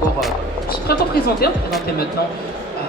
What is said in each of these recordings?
Pour se présenter, on va présenter maintenant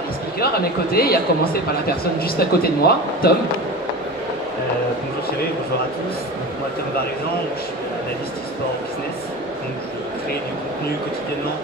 les speakers à mes côtés et à commencer par la personne juste à côté de moi, Tom. Bonjour Cyril, bonjour à tous. Donc, moi Tom Barizan, je suis analyste e-sport business. Donc je crée du contenu quotidiennement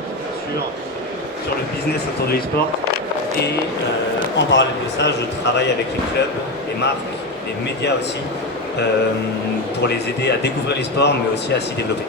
sur le business autour de l'e-sport. Et en parallèle de ça, je travaille avec les clubs, les marques, les médias aussi, pour les aider à découvrir l'e-sport mais aussi à s'y développer.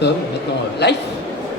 Tom, maintenant Life.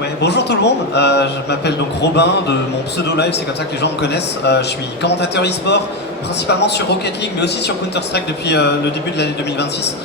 Ouais, bonjour tout le monde, je m'appelle donc Robin de mon pseudo Live, c'est comme ça que les gens me connaissent. Je suis commentateur e-sport, principalement sur Rocket League, mais aussi sur Counter-Strike depuis le début de l'année 2026.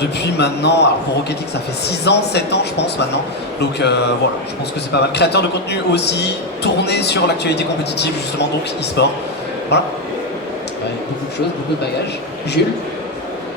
Depuis maintenant, alors pour Rocket League ça fait 6 ans, 7 ans je pense maintenant. Donc voilà, je pense que c'est pas mal. Créateur de contenu aussi, tourné sur l'actualité compétitive justement, donc e-sport. Voilà. Ouais, beaucoup de choses, beaucoup de bagages. Jules.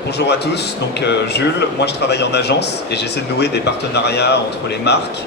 Bonjour à tous, donc Jules, moi je travaille en agence et j'essaie de nouer des partenariats entre les marques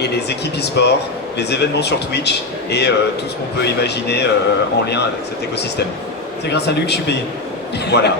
et les équipes e-sport, les événements sur Twitch et tout ce qu'on peut imaginer en lien avec cet écosystème. C'est grâce à lui que je suis payé. Voilà.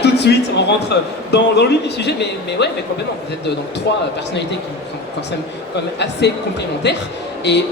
Tout de suite, on rentre dans le vif du sujet, mais ouais, mais complètement. Vous êtes donc trois personnalités qui sont quand même assez complémentaires. Et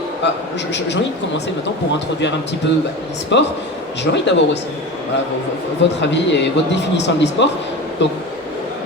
j'ai envie de commencer maintenant pour introduire un petit peu l'e-sport. J'ai envie d'avoir aussi votre avis et votre définition de l'e-sport. Donc,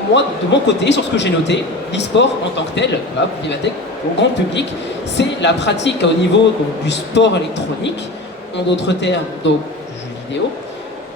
moi, de mon côté, sur ce que j'ai noté, l'e-sport en tant que tel, Vivatech, au grand public, c'est la pratique au niveau donc, du sport électronique, en d'autres termes, donc du jeu vidéo.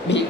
Mais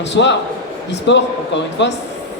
en soi, l'e-sport, encore une fois,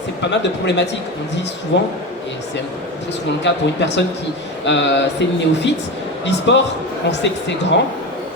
c'est pas mal de problématiques. On dit souvent, et c'est très souvent le cas pour une personne qui c'est une néophyte, l'e-sport, on sait que c'est grand,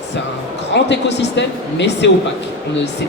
c'est un grand écosystème, mais c'est opaque. On ne sait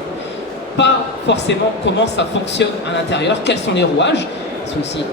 pas forcément comment ça fonctionne à l'intérieur, quels sont les rouages. C'est aussi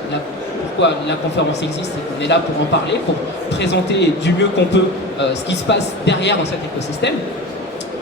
pourquoi la conférence existe, c'est qu'on est là pour en parler, pour présenter du mieux qu'on peut ce qui se passe derrière dans cet écosystème.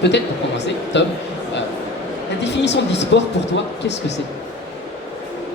Peut-être pour commencer, Tom, la définition de l'e-sport pour toi, qu'est-ce que c'est?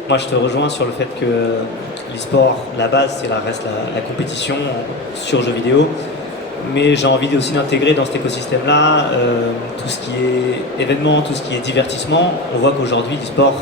Moi je te rejoins sur le fait que l'e-sport, la base, reste la compétition sur jeux vidéo. Mais j'ai envie aussi d'intégrer dans cet écosystème-là tout ce qui est événement, tout ce qui est divertissement. On voit qu'aujourd'hui, l'e-sport,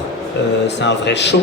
c'est un vrai show.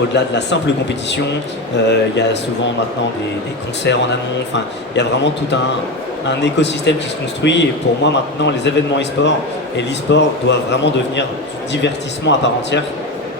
Au-delà de la simple compétition, il y a souvent maintenant des concerts en amont. Enfin, il y a vraiment tout un écosystème qui se construit. Et pour moi, maintenant, les événements e-sport et l'e-sport doivent vraiment devenir du divertissement à part entière,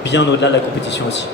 bien au-delà de la compétition aussi.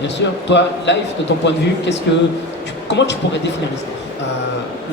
Bien sûr. Toi, Life, de ton point de vue, comment tu pourrais définir l'e-sport?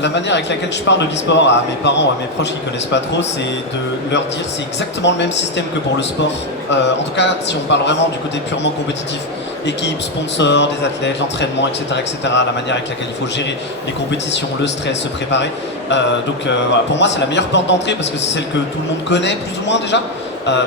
La manière avec laquelle je parle de l'e-sport à mes parents ou à mes proches qui connaissent pas trop, c'est de leur dire c'est exactement le même système que pour le sport. En tout cas, si on parle vraiment du côté purement compétitif, équipe, sponsor, des athlètes, l'entraînement, etc., la manière avec laquelle il faut gérer les compétitions, le stress, se préparer. Voilà, pour moi, c'est la meilleure porte d'entrée parce que c'est celle que tout le monde connaît plus ou moins déjà.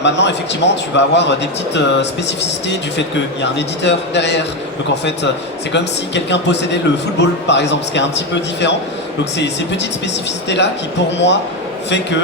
Maintenant, effectivement, tu vas avoir des petites spécificités du fait qu'il y a un éditeur derrière. Donc en fait, c'est comme si quelqu'un possédait le football, par exemple, ce qui est un petit peu différent. Donc c'est ces petites spécificités-là qui, pour moi, fait que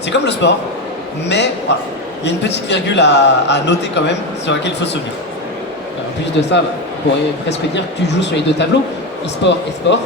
c'est comme le sport, mais voilà, il y a une petite virgule à noter quand même sur laquelle il faut se souvenir. En plus de ça, on pourrait presque dire que tu joues sur les deux tableaux, e-sport et sport.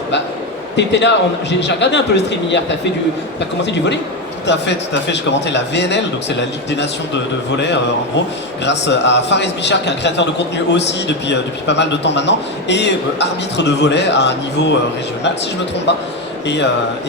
T'étais là, j'ai regardé un peu le stream hier, t'as commencé du volley. Tout à fait, je commentais la VNL, donc c'est la Ligue des Nations de volley en gros, grâce à Fares Bichard qui est un créateur de contenu aussi depuis pas mal de temps maintenant, et arbitre de volley à un niveau régional si je me trompe pas, et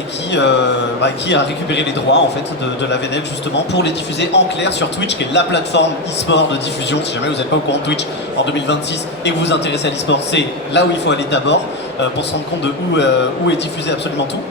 qui a récupéré les droits en fait de la VNL justement pour les diffuser en clair sur Twitch qui est la plateforme e-sport de diffusion. Si jamais vous n'êtes pas au courant de Twitch en 2026 et que vous vous intéressez à l'e-sport, c'est là où il faut aller d'abord pour se rendre compte de où est diffusé absolument tout.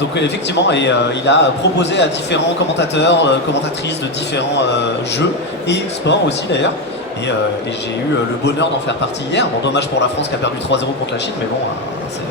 Donc effectivement, il a proposé à différents commentateurs, commentatrices de différents jeux et sports aussi d'ailleurs. Et j'ai eu le bonheur d'en faire partie hier. Bon, dommage pour la France qui a perdu 3-0 contre la Chine, mais bon,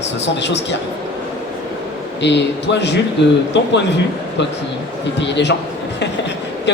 ce sont des choses qui arrivent. Et toi, Jules, de ton point de vue, toi qui payes les gens,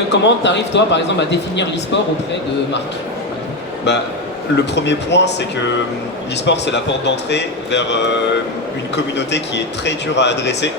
comment t'arrives toi, par exemple, à définir l'e-sport auprès de marques? Le premier point, c'est que l'e-sport, c'est la porte d'entrée vers une communauté qui est très dure à adresser.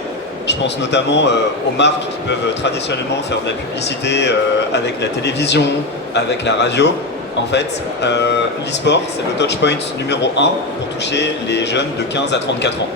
Je pense notamment aux marques qui peuvent traditionnellement faire de la publicité avec la télévision, avec la radio. En fait, l'e-sport, c'est le touchpoint numéro 1 pour toucher les jeunes de 15 à 34 ans.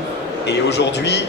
Et aujourd'hui,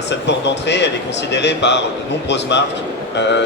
cette porte d'entrée, elle est considérée par de nombreuses marques,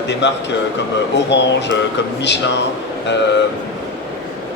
des marques comme Orange, comme Michelin.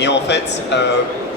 Et en fait,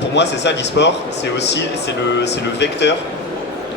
pour moi, c'est ça l'e-sport, c'est le vecteur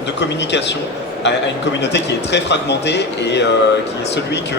de communication à une communauté qui est très fragmentée et qui est celui que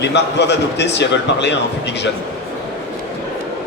les marques doivent adopter si elles veulent parler à un public jeune.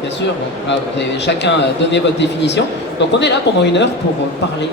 Bien sûr, vous avez chacun donné votre définition. Donc on est là pendant 1 heure pour parler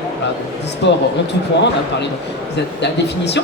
d'e-sport en tout point, on a parlé de la définition.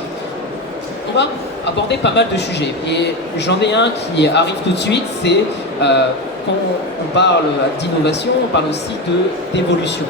On va aborder pas mal de sujets et j'en ai un qui arrive tout de suite, c'est quand on parle d'innovation, on parle aussi d'évolution.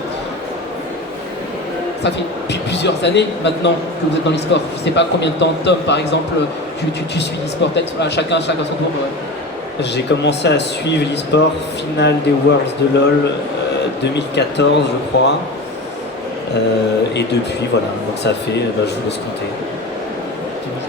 Ça fait depuis plusieurs années maintenant que vous êtes dans l'e-sport. Je ne sais pas combien de temps, Tom par exemple, tu suis l'e-sport, peut-être chacun son tour. J'ai commencé à suivre l'e-sport finale des Worlds de LoL 2014 je crois. Et depuis voilà, donc ça fait, je vous laisse compter.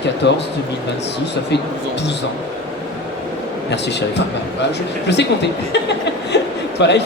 2014, 2026, ça fait 12 ans. Merci chérie. Je sais compter. Toi Life?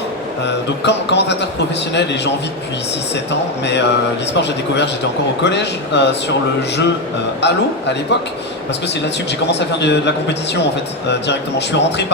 Donc commentateur professionnel et j'en vis depuis 6-7 ans, mais l'e-sport j'ai découvert, j'étais encore au collège sur le jeu Halo à l'époque, parce que c'est là-dessus que j'ai commencé à faire de la compétition en fait, directement. Je suis rentré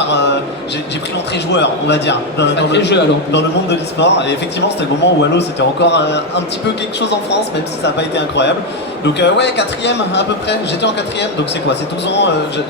j'ai pris l'entrée joueur, on va dire, dans le monde de l'e-sport, et effectivement c'était le moment où Halo c'était encore un petit peu quelque chose en France, même si ça n'a pas été incroyable. Donc ouais, 4ème à peu près, j'étais en 4ème, donc c'est quoi, c'est 12 ans,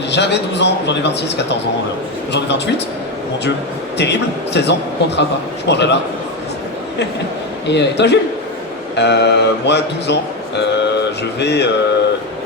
j'avais 12 ans, j'en ai 26, 14 ans, j'en ai 28, mon dieu. Terrible, 16 ans. Comptera pas. Oh là là. Et toi Jules? Moi 12 ans,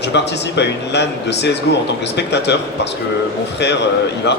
je participe à une LAN de CSGO en tant que spectateur parce que mon frère y va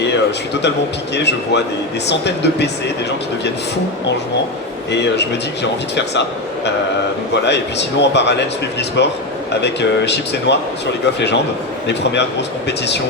et je suis totalement piqué, je vois des centaines de PC, des gens qui deviennent fous en jouant et je me dis que j'ai envie de faire ça. Donc voilà, et puis sinon en parallèle suivre l'e-sport avec Chips et Noix sur League of Legends, les premières grosses compétitions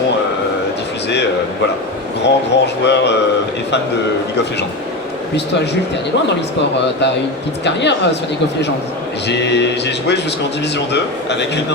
diffusées, voilà. Grand joueur et fan de League of Legends. Plus toi Jules, t'es allé loin dans l'e-sport, t'as une petite carrière sur League of Legends. J'ai joué jusqu'en Division 2 avec une...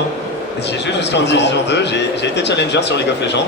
J'ai joué jusqu'en Division 2, j'ai été challenger sur League of Legends.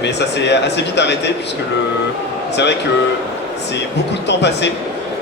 Mais ça s'est assez vite arrêté puisque c'est vrai que c'est beaucoup de temps passé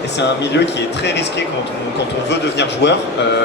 et c'est un milieu qui est très risqué quand on veut devenir joueur.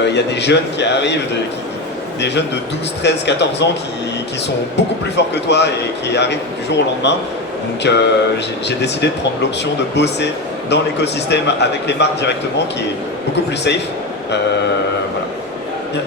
Il y a des jeunes qui arrivent, des jeunes de 12, 13, 14 ans qui sont beaucoup plus forts que toi et qui arrivent du jour au lendemain. Donc j'ai décidé de prendre l'option de bosser dans l'écosystème avec les marques directement qui est beaucoup plus safe. Voilà.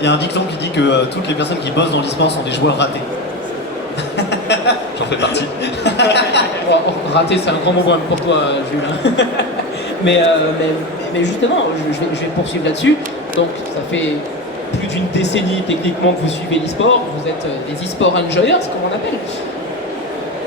Il y a un dicton qui dit que toutes les personnes qui bossent dans l'e-sport sont des joueurs ratés. J'en fais partie. Raté, c'est un grand mot pour toi Jules. mais justement, je vais poursuivre là-dessus. Donc ça fait plus d'une décennie techniquement que vous suivez l'e-sport, vous êtes des e-sport enjoyers, comme on appelle.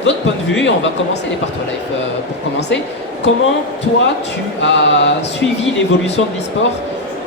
Votre point de vue, on va commencer les parties live pour commencer. Comment toi tu as suivi l'évolution de l'e-sport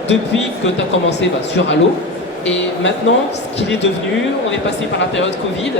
depuis que tu as commencé sur Halo et maintenant ce qu'il est devenu, on est passé par la période Covid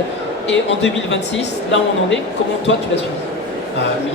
et en 2026, là où on en est, comment toi tu l'as suivi?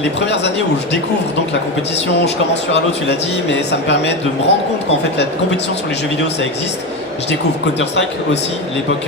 Les premières années où je découvre donc la compétition, je commence sur Halo, tu l'as dit, mais ça me permet de me rendre compte qu'en fait la compétition sur les jeux vidéo ça existe. Je découvre Counter-Strike aussi, l'époque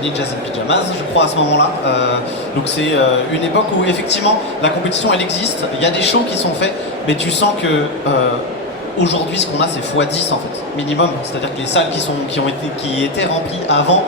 Ninjas and Pyjamas, je crois à ce moment-là. Donc c'est une époque où effectivement la compétition elle existe, il y a des shows qui sont faits, mais tu sens que aujourd'hui ce qu'on a c'est x10 en fait, minimum. C'est-à-dire que les salles qui étaient remplies avant,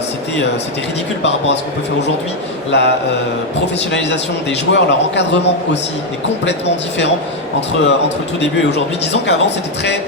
c'était ridicule par rapport à ce qu'on peut faire aujourd'hui. La professionnalisation des joueurs, leur encadrement aussi est complètement différent entre le tout début et aujourd'hui. Disons qu'avant c'était très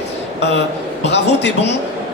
bravo t'es bon,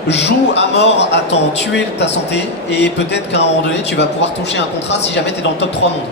joue à mort, attends, tuer ta santé et peut-être qu'à un moment donné tu vas pouvoir toucher un contrat si jamais tu es dans le top 3 monde.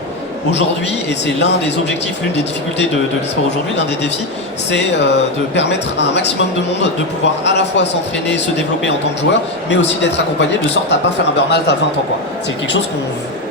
Aujourd'hui, et c'est l'un des objectifs, l'une des difficultés de l'e-sport aujourd'hui, l'un des défis, c'est de permettre à un maximum de monde de pouvoir à la fois s'entraîner et se développer en tant que joueur, mais aussi d'être accompagné de sorte à pas faire un burn-out à 20 ans quoi. C'est quelque chose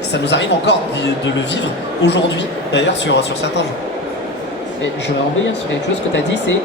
ça nous arrive encore de le vivre aujourd'hui, d'ailleurs sur certains jeux. Et je vais revenir sur quelque chose que tu as dit, c'est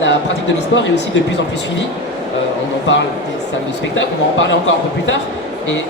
la pratique de l'e-sport est aussi de plus en plus suivie. On en parle des salles de spectacle, on va en parler encore un peu plus tard. Et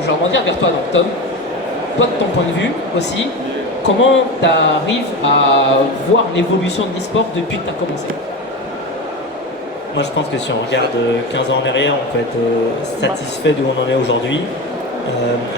je vais rebondir vers toi, donc Tom. Toi, de ton point de vue aussi, comment tu arrives à voir l'évolution de l'e-sport depuis que tu as commencé? Moi, je pense que si on regarde 15 ans en arrière, on peut être satisfait d'où on en est aujourd'hui.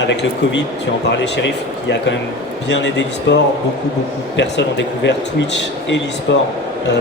Avec le Covid, tu en parlais, Shérif, qui a quand même bien aidé l'e-sport. Beaucoup de personnes ont découvert Twitch et l'e-sport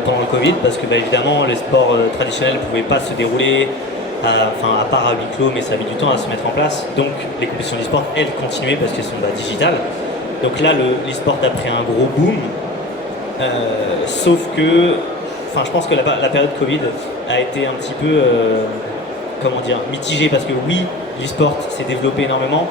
pendant le Covid, parce que évidemment, les sports traditionnels ne pouvaient pas se dérouler à part à huis clos, mais ça a mis du temps à se mettre en place. Donc les compétitions d'e-sport, elles, continuaient parce qu'elles sont digitales. Donc là, l'e-sport a pris un gros boom. Sauf que, enfin, je pense que la période Covid a été un petit peu, mitigée parce que oui, l'e-sport s'est développé énormément,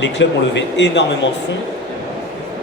les clubs ont levé énormément de fonds,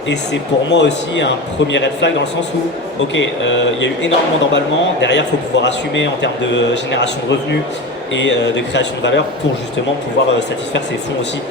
et c'est pour moi aussi un premier red flag dans le sens où, ok, il y a eu énormément d'emballement, derrière il faut pouvoir assumer en termes de génération de revenus et de création de valeur pour justement pouvoir satisfaire ces fonds aussi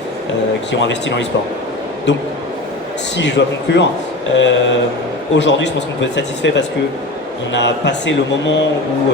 qui ont investi dans l'e-sport. Donc, si je dois conclure, aujourd'hui je pense qu'on peut être satisfait parce que on a passé le moment où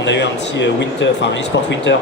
on a eu un petit e-sport winter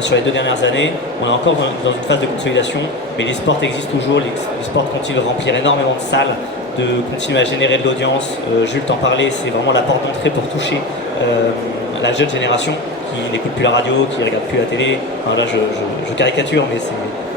sur les 2 dernières années. On est encore dans une phase de consolidation, mais l'e-sport existe toujours, l'e-sport continue de remplir énormément de salles, de continuer à générer de l'audience. Jules t'en parlait, c'est vraiment la porte d'entrée pour toucher la jeune génération qui n'écoute plus la radio, qui ne regarde plus la télé. Enfin, là je caricature, mais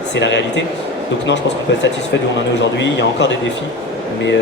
c'est la réalité. Donc non, je pense qu'on peut être satisfait d'où on en est aujourd'hui. Il y a encore des défis, mais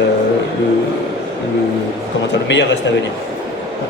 le meilleur reste à venir.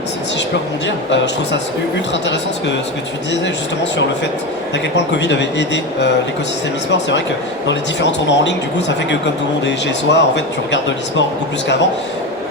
Si je peux rebondir, je trouve ça ultra intéressant ce que tu disais justement sur le fait à quel point le Covid avait aidé l'écosystème e-sport. C'est vrai que dans les différents tournois en ligne, du coup, ça fait que comme tout le monde est chez soi, en fait, tu regardes de l'e-sport beaucoup plus qu'avant.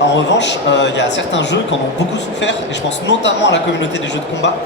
En revanche, il y a certains jeux qui en ont beaucoup souffert, et je pense notamment à la communauté des jeux de combat,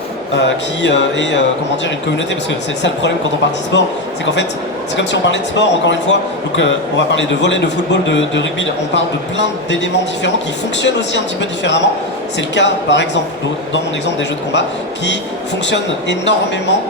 qui est une communauté, parce que c'est ça le problème quand on parle d'e-sport, c'est qu'en fait, c'est comme si on parlait de sport, encore une fois, donc on va parler de volley, de football, de rugby, on parle de plein d'éléments différents qui fonctionnent aussi un petit peu différemment. C'est le cas, par exemple, dans mon exemple des jeux de combat, qui fonctionnent énormément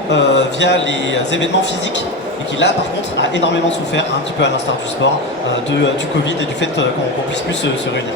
via les événements physiques, et qui là, par contre, a énormément souffert, un petit peu à l'instar du sport, du Covid et du fait qu'on puisse plus se réunir.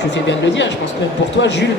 Tu fais bien de le dire, je pense que pour toi, Jules,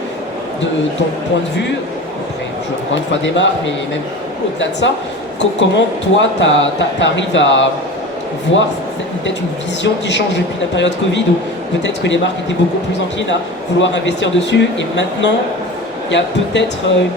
de ton point de vue, après, je encore une fois démarre, mais même au-delà de ça, comment toi, t'arrives à voir peut-être une vision qui change depuis la période Covid, où peut-être que les marques étaient beaucoup plus enclines à vouloir investir dessus, et maintenant, il y a peut-être une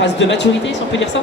phase de maturité, si on peut dire ça?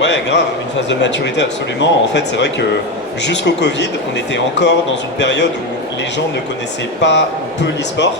Ouais, grave, une phase de maturité absolument. En fait, c'est vrai que jusqu'au Covid, on était encore dans une période où les gens ne connaissaient pas ou peu l'e-sport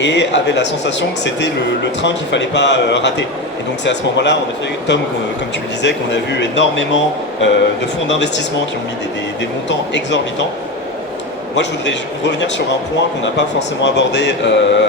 et avaient la sensation que c'était le train qu'il fallait pas rater. Et donc c'est à ce moment-là, en effet, Tom, comme tu le disais, qu'on a vu énormément de fonds d'investissement qui ont mis des montants exorbitants. Moi, je voudrais revenir sur un point qu'on n'a pas forcément abordé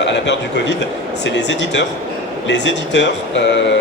à la période du Covid, c'est les éditeurs. Les éditeurs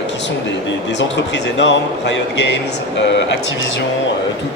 qui sont des entreprises énormes, Riot Games, Activision,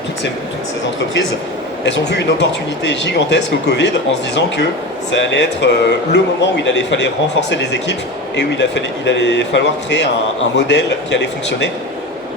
toutes ces entreprises, elles ont vu une opportunité gigantesque au Covid en se disant que ça allait être le moment où fallait renforcer les équipes et où il allait falloir créer un modèle qui allait fonctionner.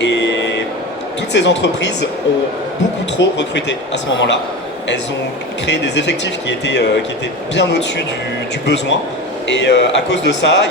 Et toutes ces entreprises ont beaucoup trop recruté à ce moment-là. Elles ont créé des effectifs qui étaient bien au-dessus du besoin. Et à cause de ça,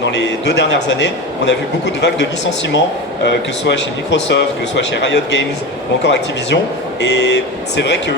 dans les 2 dernières années, on a vu beaucoup de vagues de licenciements, que ce soit chez Microsoft, que ce soit chez Riot Games ou encore Activision. Et c'est vrai que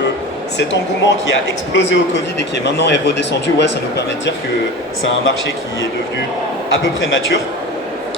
cet engouement qui a explosé au Covid et qui est maintenant redescendu, ça nous permet de dire que c'est un marché qui est devenu à peu près mature.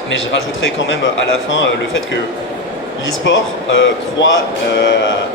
Mais je rajouterai quand même à la fin le fait que l'e-sport croît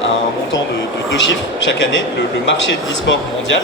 à un montant de 2 chiffres chaque année. Le marché de l'e-sport mondial,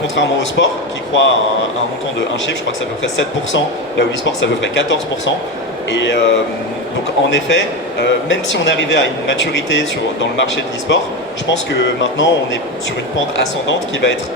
contrairement au sport qui croît à un montant de 1 chiffre, je crois que c'est à peu près 7%, là où l'e-sport c'est à peu près 14%. Et donc en effet, même si on est arrivé à une maturité dans le marché de l'e-sport, je pense que maintenant on est sur une pente ascendante qui va être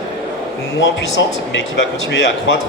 moins puissante, mais qui va continuer à croître,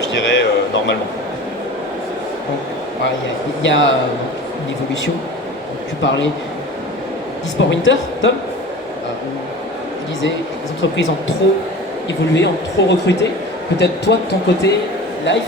je dirais, normalement. Il y a une évolution. Tu parlais d'e-sport winter, Tom, où tu disais que les entreprises ont trop évolué, ont trop recruté. Peut-être toi, de ton côté, Life,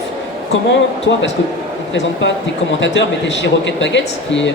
comment toi, parce qu'on ne présente pas tes commentateurs, mais tu es chez Rocket Baguette, qui est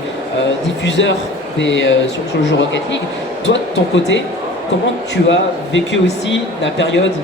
diffuseur sur le jeu Rocket League. Toi, de ton côté, comment tu as vécu aussi la période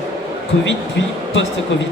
Covid puis post-Covid,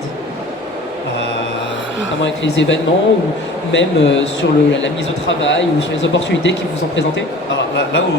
notamment avec les événements ou même sur la mise au travail ou sur les opportunités qui vous ont présentées? Alors là où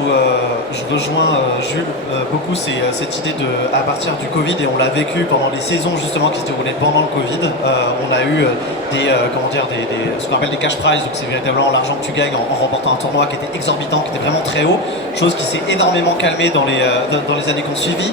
je rejoins Jules beaucoup, c'est cette idée à partir du Covid, et on l'a vécu pendant les saisons justement qui se déroulaient pendant le Covid, on a eu ce qu'on appelle des cash prizes, donc c'est véritablement l'argent que tu gagnes en remportant un tournoi qui était exorbitant, qui était vraiment très haut, chose qui s'est énormément calmée dans les années qui ont suivi.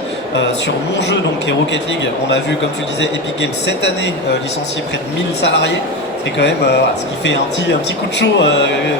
Sur mon jeu, donc qui est Rocket League, on a vu, comme tu le disais, Epic Games cette année licencier près de 1000 salariés. Et quand même, voilà, ce qui fait un petit coup de chaud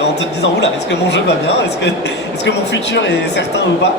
en te disant oula, est-ce que mon jeu va bien, est-ce que mon futur est certain ou pas.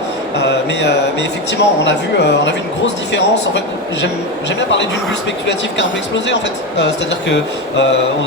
Mais effectivement, on a vu une grosse différence. En fait, j'aime bien parler d'une bulle spéculative qui a un peu explosé en fait. C'est-à-dire que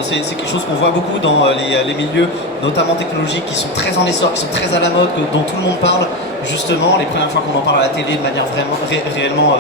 c'est quelque chose qu'on voit beaucoup dans les milieux, notamment technologiques, qui sont très en essor, qui sont très à la mode, dont tout le monde parle. Justement, les premières fois qu'on en parle à la télé de manière vraiment réellement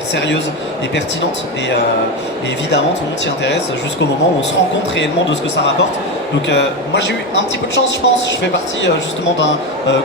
sérieuse et pertinente. Et évidemment, tout le monde s'y intéresse jusqu'au moment où on se rend compte réellement de ce que ça rapporte. Donc moi j'ai eu un petit peu de chance, je pense. Je fais partie justement d'un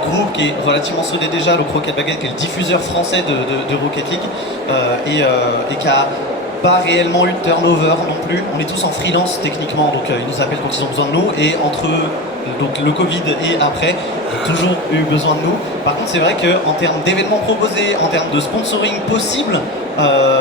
groupe qui est relativement solide déjà, le Rocket Baguette, qui est le diffuseur français de Rocket League et qui a pas réellement eu de turnover non plus. On est tous en freelance techniquement, donc ils nous appellent quand ils ont besoin de nous. Et entre donc le Covid et après, ils ont toujours eu besoin de nous. Par contre, c'est vrai qu'en termes d'événements proposés, en termes de sponsoring possible,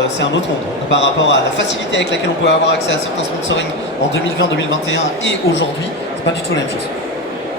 c'est un autre monde. Par rapport à la facilité avec laquelle on pouvait avoir accès à certains sponsoring en 2020, 2021 et aujourd'hui, c'est pas du tout la même chose.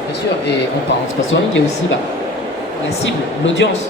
Bien sûr, et on parle de sponsoring, il y a aussi la cible, l'audience.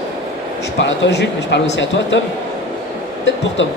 Je parle à toi Jules, mais je parle aussi à toi Tom. Peut-être pour Tom,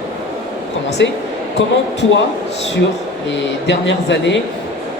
pour commencer, comment toi, sur les dernières années,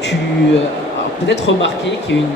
tu as peut-être remarqué qu'il y a eu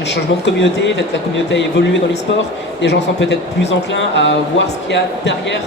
un changement de communauté, peut-être la communauté a évolué dans l'e-sport, les gens sont peut-être plus enclins à voir ce qu'il y a derrière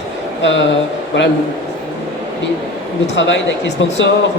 voilà, le travail avec les sponsors,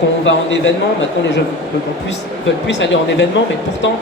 quand on va en événement. Maintenant les jeunes veulent plus aller en événement, mais pourtant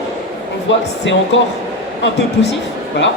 on voit que c'est encore un peu poussif. Voilà.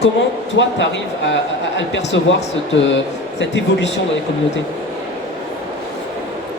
Comment toi tu arrives à le percevoir, cette évolution dans les communautés?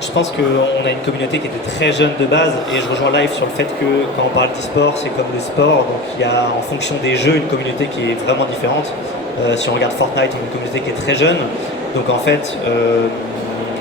Je pense qu'on a une communauté qui était très jeune de base et je rejoins Live sur le fait que quand on parle d'e-sport, c'est comme le sport, donc il y a en fonction des jeux une communauté qui est vraiment différente. Si on regarde Fortnite, on a une communauté qui est très jeune, donc en fait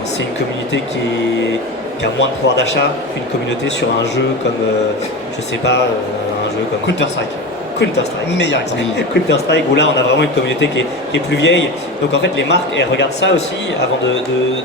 c'est une communauté qui a moins de pouvoir d'achat qu'une communauté sur un jeu comme, je sais pas, un jeu comme Counter-Strike. Meilleur exemple. Counter-Strike, où là on a vraiment une communauté qui est plus vieille. Donc en fait les marques elles regardent ça aussi avant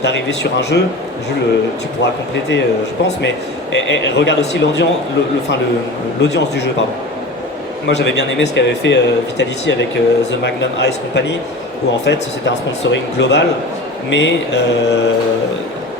d'arriver sur un jeu. Jules, tu pourras compléter je pense, mais elles regardent aussi l'audience du jeu. Pardon. Moi j'avais bien aimé ce qu'avait fait Vitality avec The Magnum Ice Company, où en fait c'était un sponsoring global, mais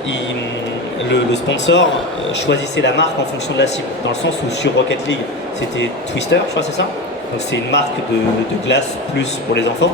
le sponsor choisissait la marque en fonction de la cible, dans le sens où sur Rocket League c'était Twister, je crois c'est ça, donc c'est une marque de glace plus pour les enfants,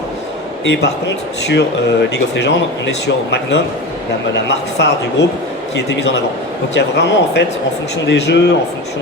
et par contre sur League of Legends on est sur Magnum, la marque phare du groupe qui était mise en avant. Donc il y a vraiment en fait en fonction des jeux, en fonction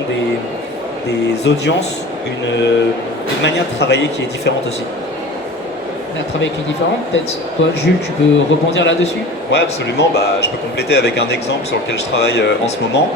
des audiences, une manière de travailler qui est différente aussi. Un travail qui est différent, peut-être toi Jules tu peux rebondir là-dessus? Ouais, absolument. Je peux compléter avec un exemple sur lequel je travaille en ce moment.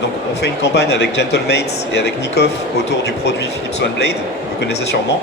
Donc on fait une campagne avec Gentlemates et avec Nikov autour du produit Philips OneBlade, que vous connaissez sûrement.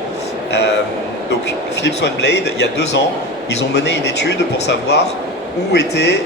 Donc Philips OneBlade, il y a 2 ans, ils ont mené une étude pour savoir où étaient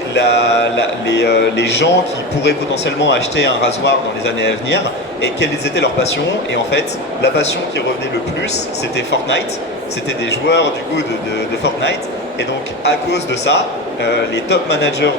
les gens qui pourraient potentiellement acheter un rasoir dans les années à venir et quelles étaient leurs passions. Et en fait, la passion qui revenait le plus, c'était Fortnite. C'était des joueurs du coup de Fortnite. Et donc à cause de ça, les top managers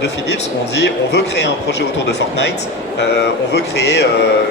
de Philips ont dit on veut créer un projet autour de Fortnite, on veut créer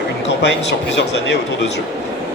une campagne sur plusieurs années autour de ce jeu.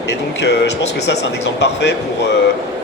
Et donc je pense que ça c'est un exemple parfait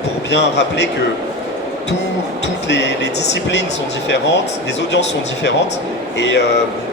pour bien rappeler que toutes les disciplines sont différentes, les audiences sont différentes, et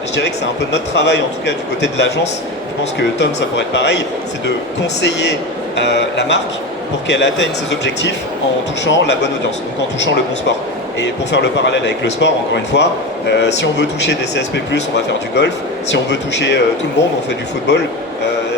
je dirais que c'est un peu notre travail, en tout cas du côté de l'agence, je pense que Tom ça pourrait être pareil, c'est de conseiller la marque pour qu'elle atteigne ses objectifs en touchant la bonne audience, donc en touchant le bon sport. Et pour faire le parallèle avec le sport, encore une fois, si on veut toucher des CSP+, on va faire du golf, si on veut toucher tout le monde, on fait du football,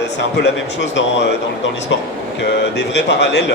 c'est un peu la même chose dans l'e-sport. Donc des vrais parallèles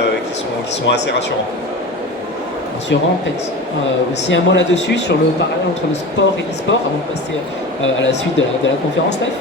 qui sont assez rassurants. Rassurant, peut-être aussi un mot là-dessus sur le parallèle entre le sport et l'e-sport avant de passer à la suite de la conférence live.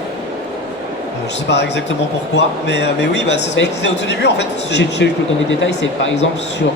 Je sais pas exactement pourquoi, mais oui, c'est ce que je disais au tout début en fait. Je peux donner des détails, c'est par exemple sur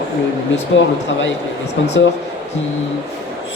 le sport, le travail avec les sponsors qui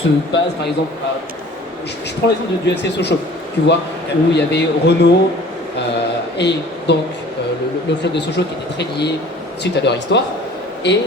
se base par exemple je prends l'exemple du FC Sochaux, tu vois, où il y avait Renault et donc le club de Sochaux qui était très lié suite à leur histoire, et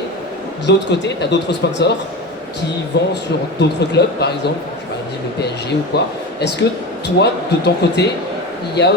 de l'autre côté, tu as d'autres sponsors qui vont sur d'autres clubs, par exemple, je sais pas, le PSG ou quoi. Est-ce que toi, de ton côté, il y a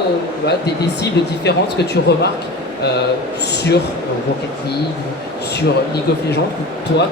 des cibles différentes que tu remarques sur Rocket League, sur League of Legends, toi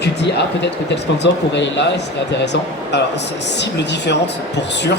tu dis ah peut-être que tel sponsor pourrait aller là et ce serait intéressant? Alors, cible différente pour sûr,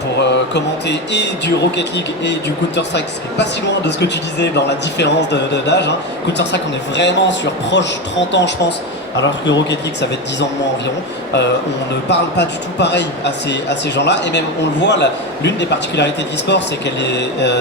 pour commenter et du Rocket League et du Counter-Strike, ce qui n'est pas si loin de ce que tu disais dans la différence d'âge. Hein. Counter-Strike, on est vraiment sur proche 30 ans, je pense, alors que Rocket League, ça va être 10 ans de moins environ. On ne parle pas du tout pareil à ces gens-là, et même on le voit, l'une des particularités de l'e-sport, c'est que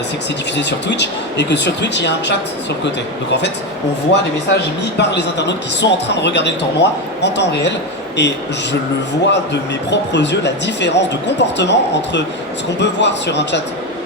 c'est diffusé sur Twitch, et que sur Twitch, il y a un chat sur le côté. Donc en fait, on voit des messages mis par les internautes qui sont en train de regarder le tournoi en temps réel. Et je le vois de mes propres yeux, la différence de comportement entre ce qu'on peut voir sur un chat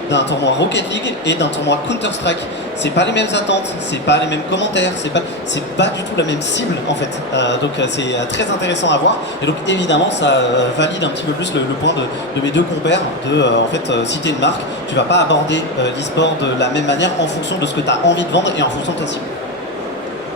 d'un tournoi Rocket League et d'un tournoi Counter-Strike. C'est pas les mêmes attentes, c'est pas les mêmes commentaires, c'est pas du tout la même cible en fait. Donc c'est très intéressant à voir. Et donc évidemment ça valide un petit peu plus le point de mes deux compères de en fait citer une marque. Tu vas pas aborder l'e-sport de la même manière en fonction de ce que tu as envie de vendre et en fonction de ta cible.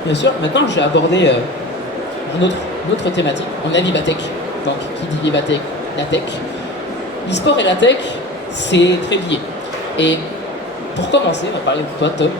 Bien sûr, maintenant je vais aborder une autre thématique. On a Vivatech. Donc qui dit Vivatech, la tech. L'e-sport et la tech, c'est très lié. Et pour commencer, on va parler de toi, Tom.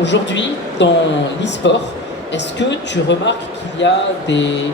Aujourd'hui, dans l'e-sport, est-ce que tu remarques qu'il y a des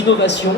innovations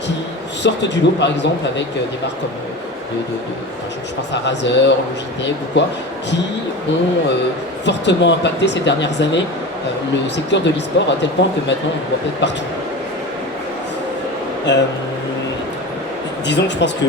qui sortent du lot, par exemple, avec des marques comme je pense à Razer, Logitech ou quoi, qui ont fortement impacté ces dernières années le secteur de l'e-sport à tel point que maintenant on le voit peut-être partout? Disons que je pense que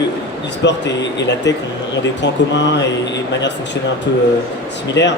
l'e-sport et la tech ont des points communs et une manière de fonctionner un peu similaire.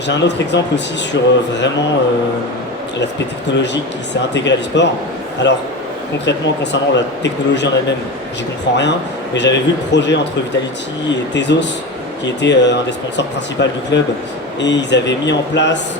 J'ai un autre exemple aussi sur vraiment l'aspect technologique qui s'est intégré à l'e-sport. Alors concrètement, concernant la technologie en elle-même, j'y comprends rien, mais j'avais vu le projet entre Vitality et Tezos, qui était un des sponsors principaux du club, et ils avaient mis en place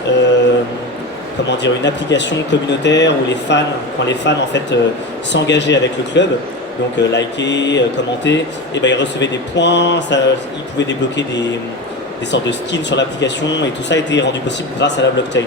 une application communautaire où quand les fans en fait s'engageaient avec le club, donc liker, commenter, et ben ils recevaient des points, ils pouvaient débloquer des sortes de skins sur l'application, et tout ça a été rendu possible grâce à la blockchain.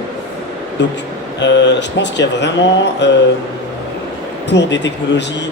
Donc je pense qu'il y a vraiment pour des technologies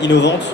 innovantes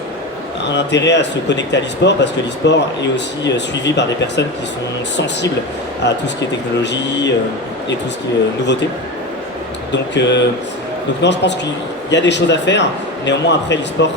un intérêt à se connecter à l'e-sport, parce que l'e-sport est aussi suivi par des personnes qui sont sensibles à tout ce qui est technologie et tout ce qui est nouveauté. Donc non, je pense qu'il y a des choses à faire. Néanmoins, après, l'e-sport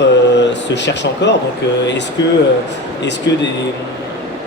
se cherche encore. Donc est-ce que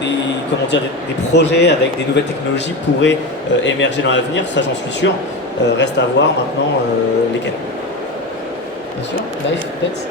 des projets avec des nouvelles technologies pourraient émerger dans l'avenir? Ça, j'en suis sûr. Reste à voir maintenant lesquels. Bien sûr. Live, peut-être.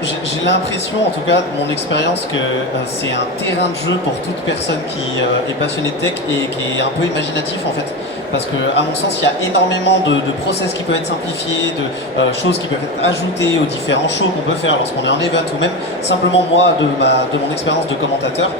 J'ai l'impression, en tout cas de mon expérience, que c'est un terrain de jeu pour toute personne qui est passionnée de tech et qui est un peu imaginatif en fait. Parce que, à mon sens, il y a énormément de process qui peuvent être simplifiés, de choses qui peuvent être ajoutées aux différents shows qu'on peut faire lorsqu'on est en event, ou même simplement moi, de mon expérience de commentateur,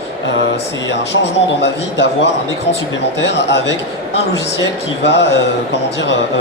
c'est un changement dans ma vie d'avoir un écran supplémentaire avec un logiciel qui va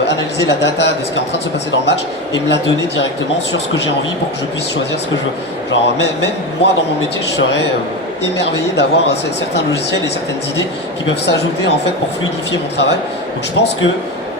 analyser la data de ce qui est en train de se passer dans le match et me la donner directement sur ce que j'ai envie pour que je puisse choisir ce que je veux. Genre, même moi, dans mon métier, je serais émerveillé d'avoir certains logiciels et certaines idées qui peuvent s'ajouter en fait pour fluidifier mon travail. Donc je pense que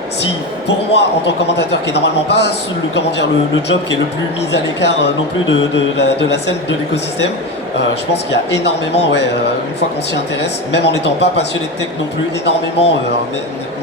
si, pour moi, en tant que commentateur, qui est normalement pas le job qui est le plus mis à l'écart non plus de la scène de l'écosystème, je pense qu'il y a énormément, une fois qu'on s'y intéresse, même en n'étant pas passionné de tech non plus énormément,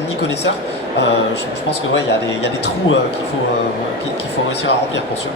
ni connaisseur, je pense que il y a des trous qu'il faut réussir à remplir pour sûr.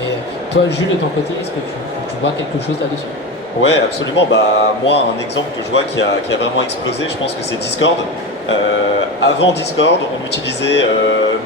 Et toi, Jules, de ton côté, est-ce que tu vois quelque chose là-dessus? Ouais, absolument. Moi, un exemple que je vois qui a vraiment explosé, je pense que c'est Discord. Avant Discord, on utilisait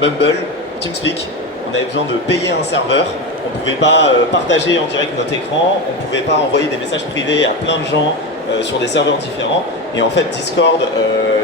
Mumble, TeamSpeak. On avait besoin de payer un serveur. On ne pouvait pas partager en direct notre écran. On ne pouvait pas envoyer des messages privés à plein de gens sur des serveurs différents. Et en fait, Discord,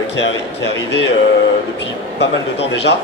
qui est arrivé depuis pas mal de temps déjà,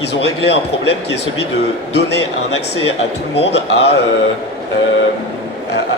ils ont réglé un problème qui est celui de donner un accès à tout le monde à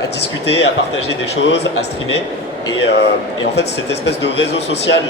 discuter, à partager des choses, à streamer. Et en fait, cette espèce de réseau social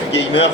du gamer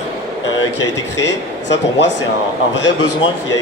qui a été créé, ça pour moi c'est un vrai besoin qui a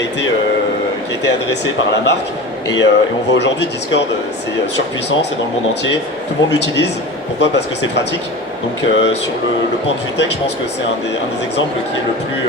été adressé par la marque. Et on voit aujourd'hui Discord, c'est surpuissant, c'est dans le monde entier, tout le monde l'utilise. Pourquoi? Parce que c'est pratique. Donc sur le point de vue tech, je pense que c'est un des exemples qui est le plus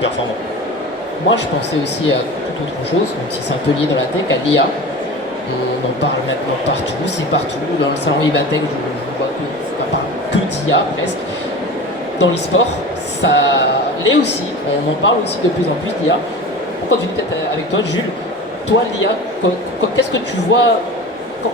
performant. Moi, je pensais aussi à toute autre chose, donc si c'est un peu lié dans la tech, à l'IA. On en parle maintenant partout, c'est partout. Dans le salon Ibatech, je vois que ça parle que d'IA presque. Dans l'e-sport, ça l'est aussi. On en parle aussi de plus en plus d'IA. On continue peut-être avec toi, Jules. Toi, l'IA, qu'est-ce que tu vois?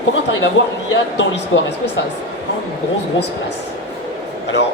Comment tu arrives à voir l'IA dans l'e-sport? Est-ce que ça prend une grosse place? Alors,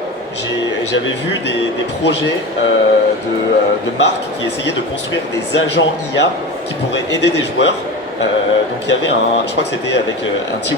j'avais vu des projets de marques qui essayaient de construire des agents IA qui pourraient aider des joueurs. Donc il y avait je crois que c'était avec un T1,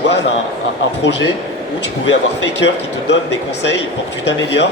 un projet où tu pouvais avoir Faker qui te donne des conseils pour que tu t'améliores.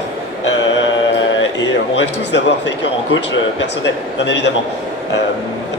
Et on rêve tous d'avoir Faker en coach personnel, bien évidemment.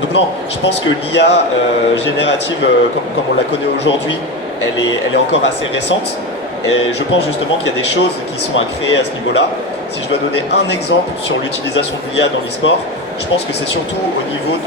Donc non, je pense que l'IA générative, comme on la connaît aujourd'hui, elle est encore assez récente. Et je pense justement qu'il y a des choses qui sont à créer à ce niveau-là. Si je dois donner un exemple sur l'utilisation de l'IA dans l'e-sport, je pense que c'est surtout au niveau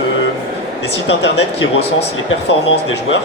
des sites internet qui recensent les performances des joueurs.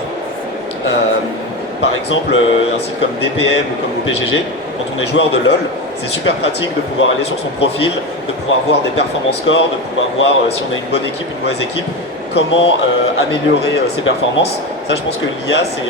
Par exemple, un site comme DPM ou comme OPGG, quand on est joueur de LoL, c'est super pratique de pouvoir aller sur son profil, de pouvoir voir des performance scores, de pouvoir voir si on a une bonne équipe, une mauvaise équipe, comment améliorer ses performances. Ça, je pense que l'IA, c'est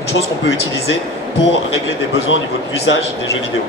une chose qu'on peut utiliser pour régler des besoins au niveau de l'usage des jeux vidéo.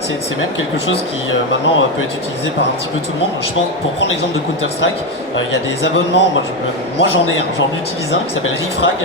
C'est même quelque chose qui maintenant peut être utilisé par un petit peu tout le monde. Je pense, pour prendre l'exemple de Counter-Strike, il y a des abonnements, moi j'en ai un, j'en utilise un qui s'appelle Refrag,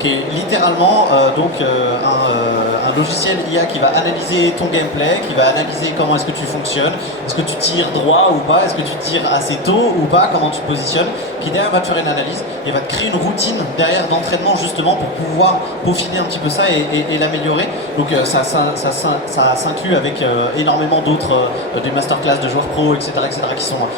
qui est littéralement un logiciel IA qui va analyser ton gameplay, qui va analyser comment est-ce que tu fonctionnes, est-ce que tu tires droit ou pas, est-ce que tu tires assez tôt ou pas, comment tu te positionnes, qui derrière va te faire une analyse et va te créer une routine derrière d'entraînement justement pour pouvoir peaufiner un petit peu ça et l'améliorer. Donc ça s'inclut avec énormément d'autres, des masterclass de joueurs pro, etc., qui sont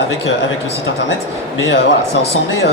avec le site internet. Mais voilà, ça c'en est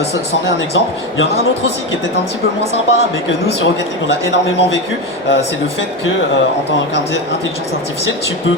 un exemple. Il y en a un autre aussi qui est peut-être un petit peu moins sympa, mais que nous sur Rocket League on a énormément vécu. C'est le fait que en tant qu'intelligence artificielle, tu peux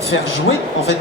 faire jouer en fait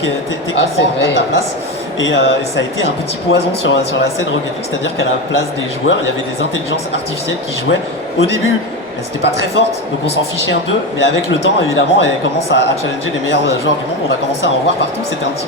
tes confrères à ta place. Et ça a été un petit poison sur la scène Rocket League, c'est-à-dire qu'à la place des joueurs, il y avait des intelligences artificielles qui jouaient au début. Elles n'étaient pas très fortes, donc on s'en fichait un peu, mais avec le temps, évidemment, elles commencent à challenger les meilleurs joueurs du monde. On a commencé à en voir partout, c'était un petit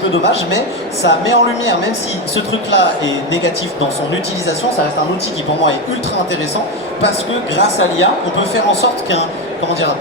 peu dommage, mais ça met en lumière, même si ce truc-là est négatif dans son utilisation, ça reste un outil qui pour moi est ultra intéressant, parce que grâce à l'IA, on peut faire en sorte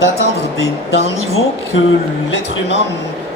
d'atteindre d'un niveau que l'être humain,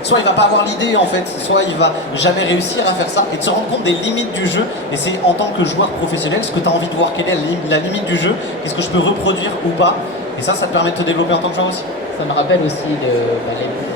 soit il va pas avoir l'idée en fait, soit il va jamais réussir à faire ça, et de se rendre compte des limites du jeu. Et c'est en tant que joueur professionnel ce que tu as envie de voir, quelle est la limite du jeu, qu'est-ce que je peux reproduire ou pas, et ça te permet de te développer en tant que joueur aussi. Ça me rappelle aussi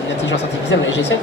l'intelligence artificielle dans les G5,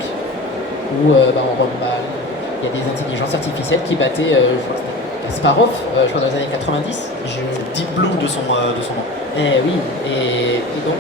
où il y a des intelligences artificielles qui battaient, je crois que c'était Kasparov, je crois dans les années 90. Deep Blue de son nom. Eh oui, et donc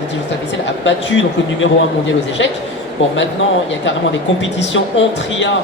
l'intelligence artificielle a battu donc, le numéro 1 mondial aux échecs. Bon, maintenant, il y a carrément des compétitions entre IA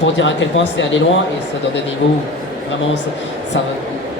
pour dire à quel point c'est allé loin, et ça dans des niveaux où vraiment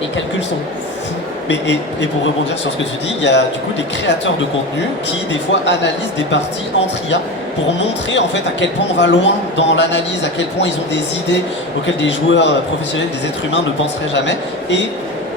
les calculs sont fous. Et pour rebondir sur ce que tu dis, il y a du coup des créateurs de contenu qui des fois analysent des parties entre IA pour montrer en fait à quel point on va loin dans l'analyse, à quel point ils ont des idées auxquelles des joueurs professionnels, des êtres humains ne penseraient jamais. Et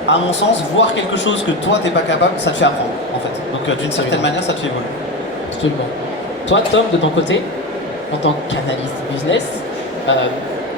à mon sens, voir quelque chose que toi t'es pas capable, ça te fait apprendre en fait. Donc d'une certaine manière, ça te fait évoluer. Absolument. Toi, Tom, de ton côté, en tant qu'analyste business,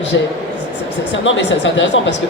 c'est intéressant parce que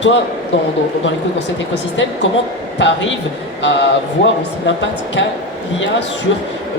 toi, dans cet écosystème, comment tu arrives à voir aussi l'impact qu'a l'IA sur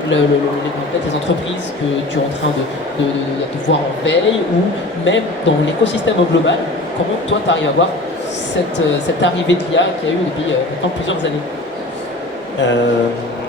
les entreprises que tu es en train de voir en veille, ou même dans l'écosystème au global, comment toi tu arrives à voir cette arrivée de l'IA qu'il y a eu depuis maintenant plusieurs années?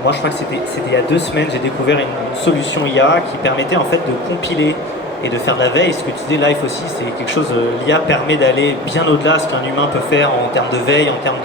Moi je crois que c'était il y a 2 semaines, j'ai découvert une solution IA qui permettait en fait de compiler et de faire de la veille. Ce que tu disais Life aussi, c'est quelque chose, l'IA permet d'aller bien au-delà de ce qu'un humain peut faire en termes de veille, en termes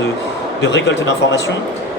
de récolte d'informations.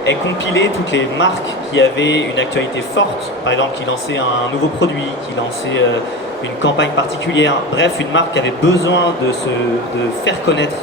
Elle compilait toutes les marques qui avaient une actualité forte, par exemple qui lançaient un nouveau produit, qui lançait une campagne particulière, bref une marque qui avait besoin de faire connaître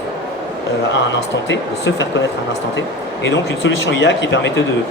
à un instant T, de se faire connaître à un instant T, et donc une solution IA qui permettait de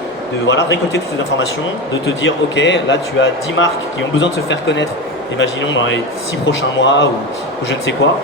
récolter toutes ces informations, de te dire ok, là tu as 10 marques qui ont besoin de se faire connaître, imaginons dans les 6 prochains mois ou je ne sais quoi.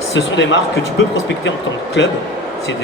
Ce sont des marques que tu peux prospecter en tant que club, c'est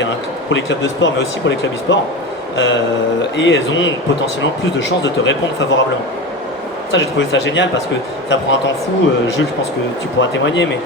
pour les clubs de sport mais aussi pour les clubs e-sport, et elles ont potentiellement plus de chances de te répondre favorablement. Ça, j'ai trouvé ça génial parce que ça prend un temps fou. Jules, je pense que tu pourras témoigner, mais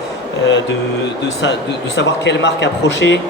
de savoir quelle marque approcher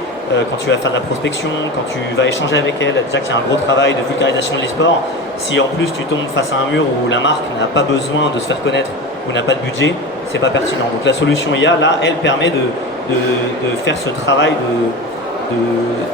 quand tu vas faire de la prospection, quand tu vas échanger avec elle. Déjà qu'il y a un gros travail de vulgarisation de l'e-sport. Si en plus tu tombes face à un mur où la marque n'a pas besoin de se faire connaître ou n'a pas de budget, c'est pas pertinent. Donc la solution IA, là, elle permet de faire ce travail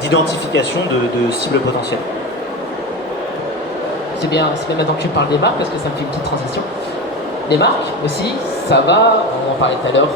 d'identification de cibles potentielles. C'est bien maintenant que tu parles des marques parce que ça me fait une petite transition. Les marques aussi, ça va, on en parlait tout à l'heure,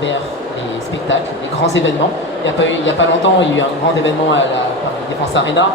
vers les spectacles, les grands événements. Il n'y a pas longtemps, il y a eu un grand événement à la Paris Défense Arena.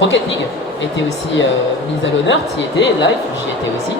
Rocket League était aussi mise à l'honneur, tu y étais, live, j'y étais aussi.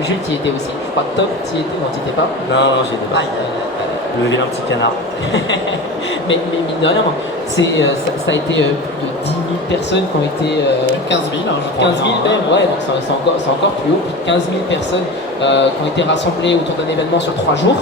Jules, tu y étais aussi. Je crois que Tom, tu y étais, non, tu y étais pas. Non, j'y étais pas. Le vilain petit canard. mais mine de rien, ça a été plus de 10 000 personnes qui ont été... 15 000, je crois. 15 000 même, ouais, donc c'est encore plus haut. Plus de 15 000 personnes qui ont été rassemblées autour d'un événement sur 3 jours.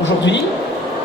Aujourd'hui,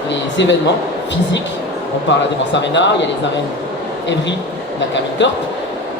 les événements physiques, on parle à la Défense Arena, il y a les arènes Evry, la Carmine Corp.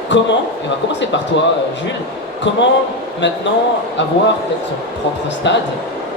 Comment, et on va commencer par toi, Jules, comment maintenant avoir peut-être son propre stade,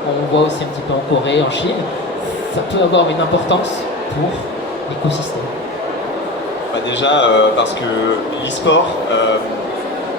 on voit aussi un petit peu en Corée, en Chine, ça peut avoir une importance pour l'écosystème? Déjà, parce que l'e-sport,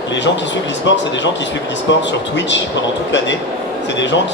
les gens qui suivent l'e-sport, c'est des gens qui suivent l'e-sport sur Twitch pendant toute l'année. C'est des gens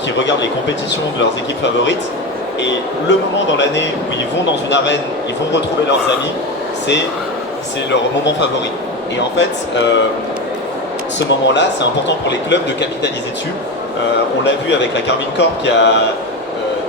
qui regardent les compétitions de leurs équipes favorites. Et le moment dans l'année où ils vont dans une arène, ils vont retrouver leurs amis, c'est leur moment favori. Et en fait, ce moment-là, c'est important pour les clubs de capitaliser dessus. On l'a vu avec la Carmine Corp qui a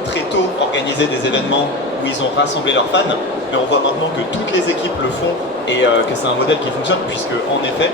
très tôt organisé des événements où ils ont rassemblé leurs fans, mais on voit maintenant que toutes les équipes le font et que c'est un modèle qui fonctionne, puisque en effet,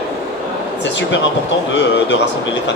c'est super important de rassembler les fans.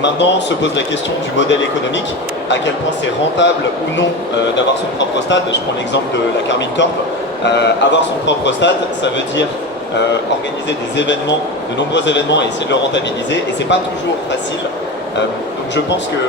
Maintenant se pose la question du modèle économique, à quel point c'est rentable ou non d'avoir son propre stade. Je prends l'exemple de la Carmine Corp. Avoir son propre stade, ça veut dire organiser des événements, de nombreux événements et essayer de le rentabiliser, et c'est pas toujours facile. Donc je pense que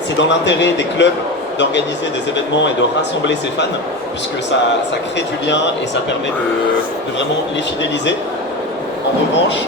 c'est dans l'intérêt des clubs d'organiser des événements et de rassembler ses fans, puisque ça crée du lien et ça permet de vraiment les fidéliser. En revanche,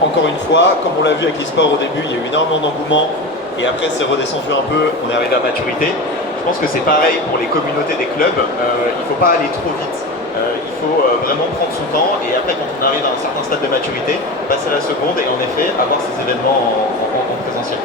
encore une fois, comme on l'a vu avec l'e-sport au début, il y a eu énormément d'engouement et après c'est redescendu un peu, on est arrivé à maturité. Je pense que c'est pareil pour les communautés des clubs, il ne faut pas aller trop vite. Il faut vraiment prendre son temps et après quand on arrive à un certain stade de maturité, passer à la seconde et en effet avoir ces événements en présentiel.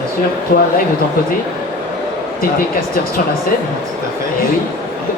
Bien sûr, toi live de ton côté, tu étais caster sur la scène. Tout à fait. Et oui.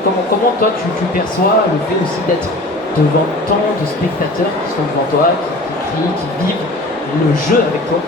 Comment toi tu perçois le fait aussi d'être devant tant de spectateurs qui sont devant toi, qui crient, qui vivent le jeu avec toi?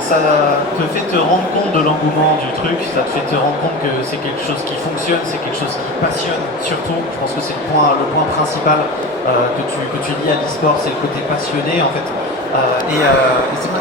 Ça te fait te rendre compte de l'engouement du truc, ça te fait te rendre compte que c'est quelque chose qui fonctionne, c'est quelque chose qui passionne surtout. Je pense que c'est le point principal que tu lis à l'e-sport, c'est le côté passionné en fait.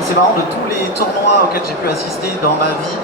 C'est marrant, de tous les tournois auxquels j'ai pu assister dans ma vie,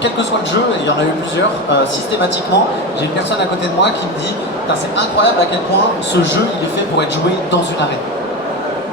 quel que soit le jeu, et il y en a eu plusieurs, systématiquement, j'ai une personne à côté de moi qui me dit c'est incroyable à quel point ce jeu il est fait pour être joué dans une arène.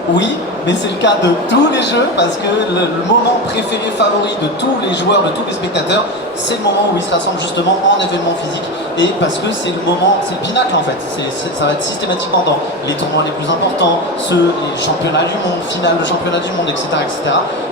Oui, mais c'est le cas de tous les jeux parce que le moment préféré, favori de tous les joueurs, de tous les spectateurs, c'est le moment où ils se rassemblent justement en événement physique et parce que c'est le moment, c'est le pinacle en fait. Ça va être systématiquement dans les tournois les plus importants, les championnats du monde, finale de championnat du monde, etc.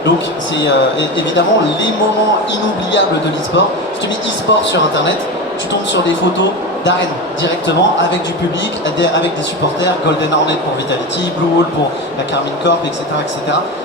Donc c'est évidemment les moments inoubliables de l'e-sport. Si tu mets e-sport sur internet, tu tombes sur des photos d'arène directement avec du public, avec des supporters, Golden Hornet pour Vitality, Blue Wall pour la Carmine Corp, etc.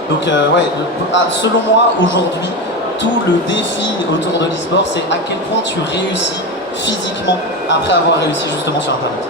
Donc selon moi aujourd'hui, tout le défi autour de l'e-sport, c'est à quel point tu réussis physiquement après avoir réussi justement sur internet.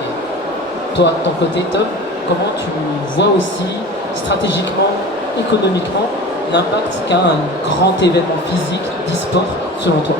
Et toi, de ton côté, Tom, comment tu vois aussi stratégiquement, économiquement, l'impact qu'a un grand événement physique d'e-sport selon toi?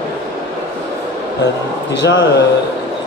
Déjà,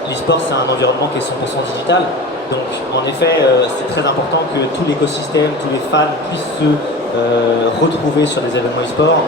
l'e-sport c'est un environnement qui est 100% digital, donc en effet c'est très important que tout l'écosystème, tous les fans puissent se retrouver sur des événements e-sport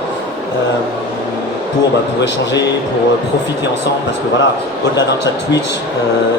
pour échanger, pour profiter ensemble, parce que voilà, au-delà d'un chat Twitch,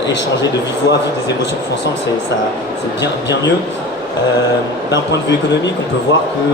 échanger de vive voix, vivre des émotions tous ensemble, c'est bien mieux. D'un point de vue économique, on peut voir que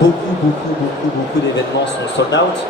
beaucoup d'événements sont sold out.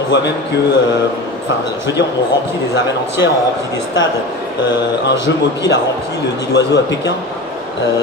On voit même que, on remplit des arènes entières, on remplit des stades. Un jeu mobile a rempli le Nid d'Oiseau à Pékin.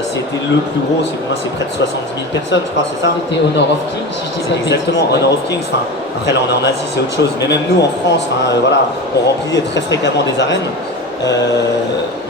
C'était le plus gros, c'est près de 70 000 personnes, je crois, c'est ça? C'était Honor of Kings, si je dis pas de bêtises. Exactement, Honor of Kings. Enfin, après là on est en Asie, c'est autre chose. Mais même nous en France, voilà, on remplit très fréquemment des arènes.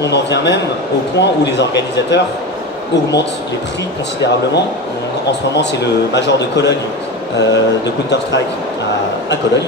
On en vient même au point où les organisateurs augmentent les prix considérablement. En ce moment, c'est le Major de Cologne de Counter-Strike à Cologne.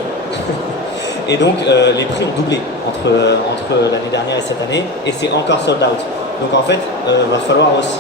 Et donc, les prix ont doublé entre l'année dernière et cette année, et c'est encore sold out. Donc en fait, va falloir aussi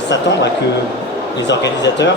s'attendre à que les organisateurs,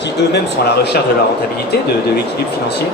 qui eux-mêmes sont à la recherche de la rentabilité, de l'équilibre financier,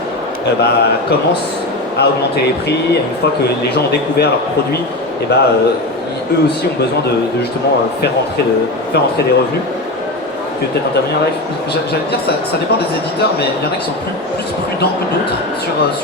commencent à augmenter les prix. Une fois que les gens ont découvert leurs produits, eux aussi ont besoin de justement faire rentrer des revenus. Tu veux peut-être intervenir, Life? J'allais dire, ça dépend des éditeurs, mais il y en a qui sont plus prudents que d'autres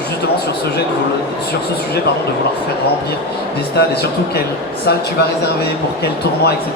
justement sur ce sujet de vouloir faire remplir des stades et surtout quelle salle tu vas réserver pour quel tournoi, etc.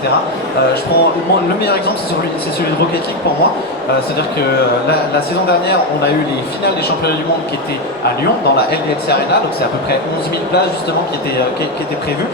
Je prends le meilleur exemple, c'est celui de Rocket League pour moi. C'est-à-dire que la saison dernière, on a eu les finales des championnats du monde qui étaient à Lyon, dans la LDLC Arena, donc c'est à peu près 11 000 places justement qui étaient prévues.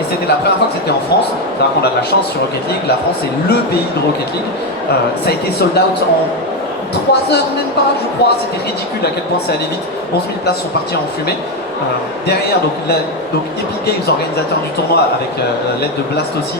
Et c'était la première fois que c'était en France. C'est-à-dire qu'on a de la chance sur Rocket League, la France est le pays de Rocket League. Ça a été sold out en 3 heures, même pas, je crois. C'était ridicule à quel point ça allait vite. 11 000 places sont parties en fumée. Derrière, donc Epic Games, organisateur du tournoi, avec l'aide de Blast aussi,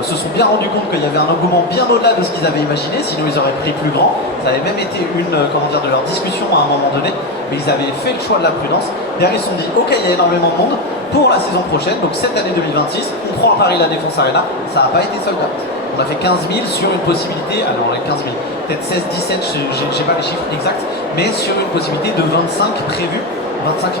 se sont bien rendus compte qu'il y avait un engouement bien au-delà de ce qu'ils avaient imaginé, sinon ils auraient pris plus grand. Ça avait même été une de leurs discussions à un moment donné, mais ils avaient fait le choix de la prudence. Derrière, ils se sont dit, ok, il y a énormément de monde pour la saison prochaine, donc cette année 2026, on prend Paris La Défense Arena. Ça n'a pas été sold out. On a fait 15 000 sur une possibilité, alors les 15 000, peut-être 16, 17, j'ai pas les chiffres exacts, mais sur une possibilité de 25 prévus, 25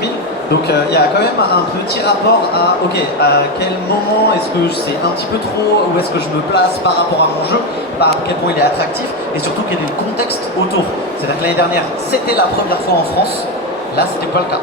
000. Donc il y a quand même un petit rapport à, ok, à quel moment est-ce que c'est un petit peu trop, où est-ce que je me place par rapport à mon jeu, à quel point il est attractif, et surtout quel est le contexte autour. C'est-à-dire que l'année dernière, c'était la première fois en France, là c'était pas le cas.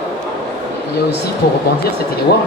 Il y a aussi, pour rebondir, c'était les Worlds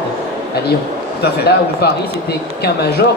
à Lyon. Tout à fait. Là où Paris, c'était qu'un major.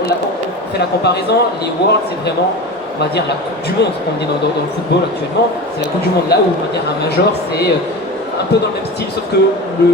On fait la comparaison, les Worlds, c'est vraiment, on va dire, la Coupe du Monde, comme on dit dans le football actuellement. C'est la Coupe du Monde, là où, on va dire, un major, c'est un peu dans le même style, sauf que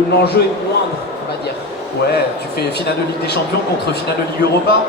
l'enjeu est moindre, on va dire. Ouais, tu fais finale de Ligue des Champions contre finale de Ligue Europa.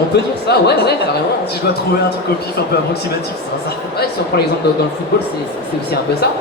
On peut dire ça, ouais, carrément. Si je dois trouver un truc au pif un peu approximatif, ce sera ça. Ouais, si on prend l'exemple dans le football, c'est aussi un peu ça.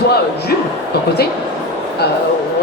Toi, Jules, de ton côté,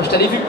je t'avais vu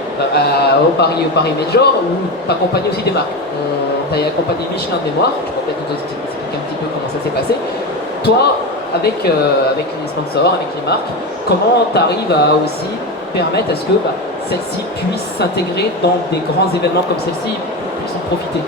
au Paris Major où tu accompagnais aussi des marques. Tu as accompagné Michelin de mémoire, je pourrais peut-être expliquer un petit peu comment ça s'est passé. Toi, avec les sponsors, avec les marques, comment tu arrives à aussi permettre à ce que celle-ci puisse s'intégrer dans des grands événements comme celle-ci, puisse en profiter?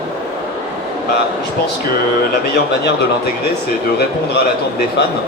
Je pense que la meilleure manière de l'intégrer, c'est de répondre à l'attente des fans,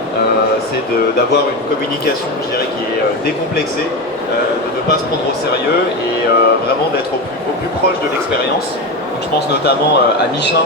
c'est d'avoir une communication, je dirais, qui est décomplexée, de ne pas se prendre au sérieux et vraiment d'être au plus proche de l'expérience. Donc, je pense notamment à Michelin,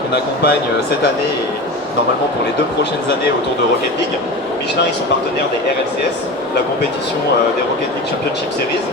qu'on accompagne cette année et normalement pour les 2 prochaines années autour de Rocket League. Michelin, ils sont partenaires des RLCS, la compétition des Rocket League Championship Series,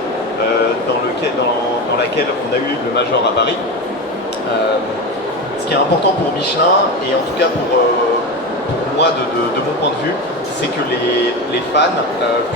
dans laquelle on a eu le Major à Paris. Ce qui est important pour Michelin, et en tout cas pour moi de mon point de vue, c'est que les fans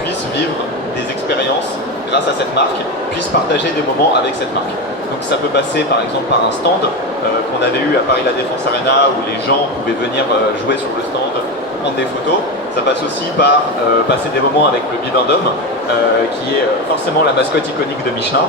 puissent vivre des expériences grâce à cette marque, puissent partager des moments avec cette marque. Donc ça peut passer par exemple par un stand qu'on avait eu à Paris La Défense Arena où les gens pouvaient venir jouer sur le stand, prendre des photos. Ça passe aussi par passer des moments avec le Bibendum, qui est forcément la mascotte iconique de Michelin.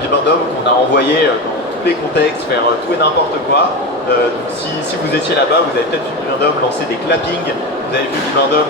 Bibendum qu'on a envoyé dans tous les contextes, faire tout et n'importe quoi. Donc si vous étiez là-bas, vous avez peut-être vu Bibendum lancer des clappings, vous avez vu Bibendum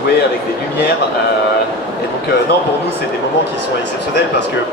jouer avec des lumières. Et donc non, pour nous c'est des moments qui sont exceptionnels parce que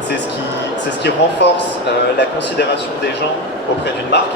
c'est ce qui renforce la considération des gens auprès d'une marque.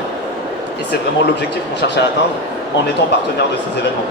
Et c'est vraiment l'objectif qu'on cherche à atteindre en étant partenaire de ces événements.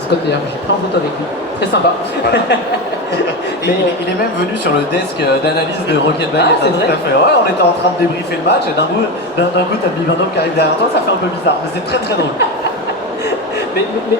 Scott, d'ailleurs, j'ai pris en photo avec lui. Très sympa. Voilà. Il est même venu sur le desk d'analyse de Rocket Bag. C'est vrai. Tout à fait. Ouais, on était en train de débriefer le match et d'un coup, t'as Bibendum qui arrive derrière toi, ça fait un peu bizarre, mais c'est très très drôle.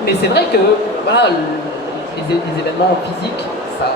mais c'est vrai que voilà, les événements physiques, ça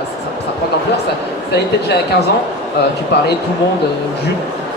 prend de l'ampleur. Ça a été déjà à 15 ans. Tu parlais, tout le monde, Jules,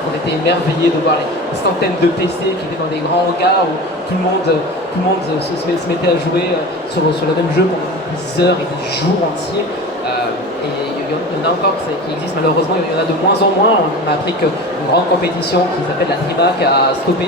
on était émerveillés de voir les centaines de PC qui étaient dans des grands hangars où tout le monde se mettait à jouer sur le même jeu pendant des heures et des jours entiers. Et il y en a encore qui existent malheureusement, il y en a de moins en moins. On a appris qu'une grande compétition qui s'appelle la DreamHack a stoppé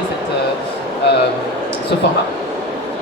ce format.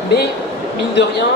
Mais mine de rien,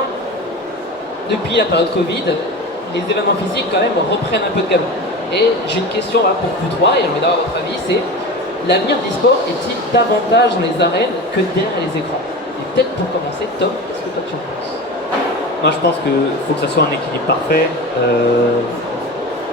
depuis la période Covid, les événements physiques quand même reprennent un peu de galon. Et j'ai une question là, pour vous trois, et j'aimerais avoir votre avis, c'est l'avenir de l'e-sport est-il davantage dans les arènes que derrière les écrans? Et peut-être pour commencer, Tom, qu'est-ce que toi tu en penses? Moi, je pense qu'il faut que ça soit un équilibre parfait.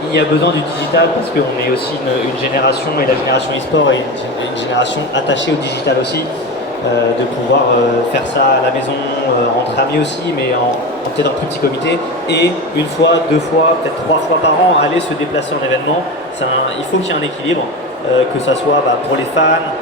Il y a besoin du digital parce qu'on est aussi une génération, et la génération e-sport est une génération attachée au digital aussi. De pouvoir faire ça à la maison, entre amis aussi, mais peut-être en plus petit comité, et une fois, deux fois, peut-être 3 fois par an, aller se déplacer en événement. Il faut qu'il y ait un équilibre, que ça soit pour les fans,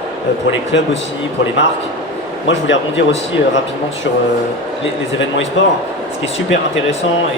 pour les clubs aussi, pour les marques. Moi, je voulais rebondir aussi rapidement sur les événements e-sport. Ce qui est super intéressant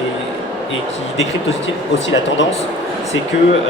et qui décrypte aussi la tendance, c'est que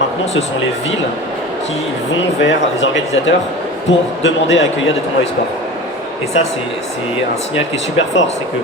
maintenant, ce sont les villes qui vont vers les organisateurs pour demander à accueillir des tournois e-sport. Et ça, c'est un signal qui est super fort, c'est que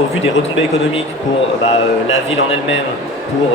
au vu des retombées économiques pour la ville en elle-même, pour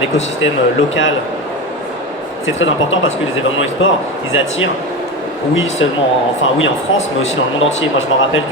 l'écosystème local, c'est très important parce que les événements e-sport, ils attirent, oui en France, mais aussi dans le monde entier. Moi, je me rappelle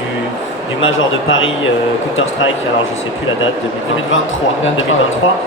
du Major de Paris Counter-Strike, alors je sais plus la date, 2023.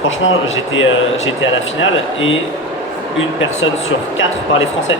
Franchement, j'étais à la finale et une personne sur 4 parlait français.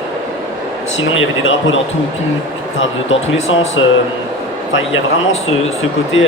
Sinon, il y avait des drapeaux dans tous les sens. Il y a vraiment ce côté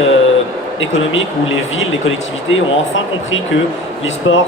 économique où les villes, les collectivités ont enfin compris que l'e-sport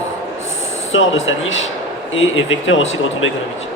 sort de sa niche et est vecteur aussi de retombées économiques.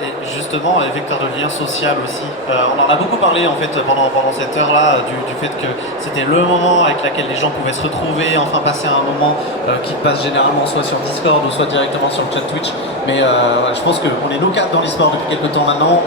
Et justement, vecteur de lien social aussi. On en a beaucoup parlé en fait pendant cette heure-là du fait que c'était le moment avec lequel les gens pouvaient se retrouver, enfin passer un moment qui passe généralement soit sur Discord ou soit directement sur le chat Twitch. Mais je pense qu'on est nos quatre dans l'e-sport depuis quelques temps maintenant.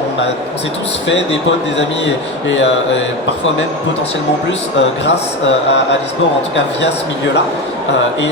On s'est tous fait des potes, des amis et parfois même potentiellement plus grâce à l'e-sport, en tout cas via ce milieu-là. Et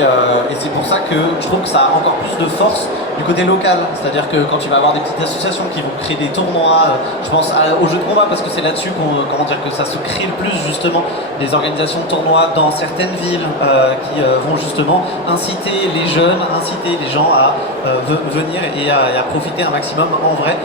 c'est pour ça que je trouve que ça a encore plus de force du côté local, c'est-à-dire que quand tu vas avoir des petites associations qui vont créer des tournois, je pense aux jeux de combat parce que c'est là-dessus que ça se crée le plus justement, des organisations de tournois dans certaines villes qui vont justement inciter les jeunes, inciter les gens à venir et à profiter un maximum en vrai.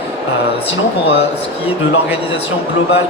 Sinon pour ce qui est de l'organisation globale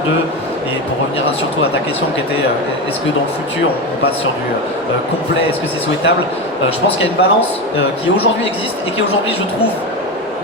et pour revenir surtout à ta question qui était est-ce que dans le futur on passe sur du complet, est-ce que c'est souhaitable, je pense qu'il y a une balance qui aujourd'hui existe et qui aujourd'hui je trouve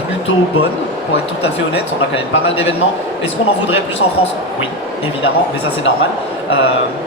plutôt bonne, pour être tout à fait honnête. On a quand même pas mal d'événements. Est-ce qu'on en voudrait plus en France? Oui, évidemment, mais ça c'est normal.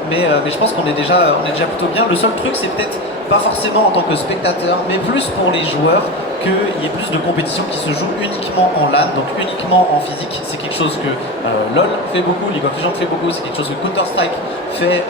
Mais je pense qu'on est déjà plutôt bien. Le seul truc c'est peut-être pas forcément en tant que spectateur, mais plus pour les joueurs, qu'il y ait plus de compétitions qui se jouent uniquement en LAN, donc uniquement en physique. C'est quelque chose que LoL fait beaucoup, League of Legends fait beaucoup, c'est quelque chose que Counter-Strike fait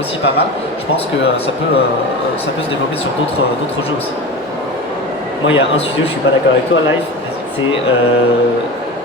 aussi pas mal. Je pense que ça peut se développer sur d'autres jeux aussi. Moi, il y a un sujet où je suis pas d'accord avec toi, Life. C'est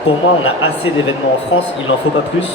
pour moi, on a assez d'événements en France, il n'en faut pas plus.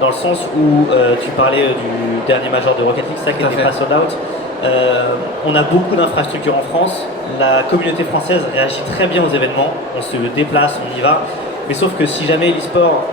Dans le sens où tu parlais du dernier major de Rocket League, ça qui n'était pas sold out. On a beaucoup d'infrastructures en France. La communauté française réagit très bien aux événements. On se déplace, on y va. Mais sauf que si jamais l'e-sport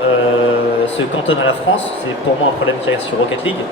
se cantonne à la France, c'est pour moi un problème qui reste sur Rocket League.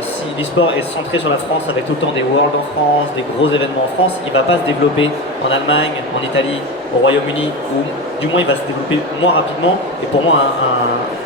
Si l'e-sport est centré sur la France avec tout le temps des Worlds en France, des gros événements en France, il ne va pas se développer en Allemagne, en Italie, au Royaume-Uni, ou du moins il va se développer moins rapidement. Et pour moi,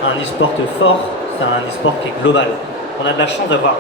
un e-sport fort, c'est un e-sport qui est global. On a de la chance d'avoir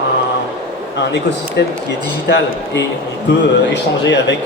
un écosystème qui est digital et on peut échanger avec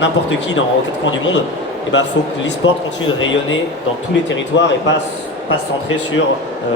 n'importe qui dans quatre coins du monde. Et faut que l'e-sport continue de rayonner dans tous les territoires et pas se centrer sur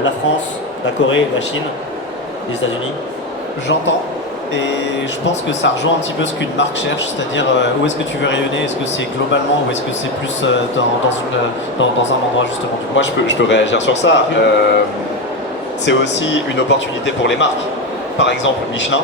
la France, la Corée, la Chine, les États-Unis. J'entends. Et je pense que ça rejoint un petit peu ce qu'une marque cherche, c'est-à-dire où est-ce que tu veux rayonner, est-ce que c'est globalement ou est-ce que c'est plus dans un endroit justement du coup. Moi je peux réagir sur ça. C'est aussi une opportunité pour les marques. Par exemple Michelin,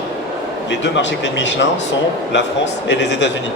les deux marchés clés de Michelin sont la France et les États-Unis.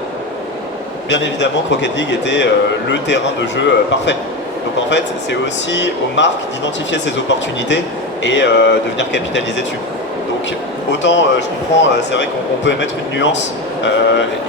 Bien évidemment que Rocket League était le terrain de jeu parfait. Donc en fait c'est aussi aux marques d'identifier ces opportunités et de venir capitaliser dessus. Donc autant je comprends, c'est vrai qu'on peut émettre une nuance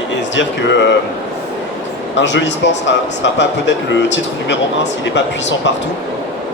et se dire que un jeu e-sport sera pas peut-être le titre numéro 1 s'il n'est pas puissant partout.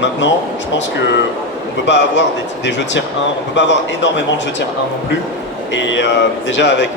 Maintenant, je pense qu'on ne peut pas avoir des jeux tier 1, on ne peut pas avoir énormément de jeux tier 1 non plus. Et déjà avec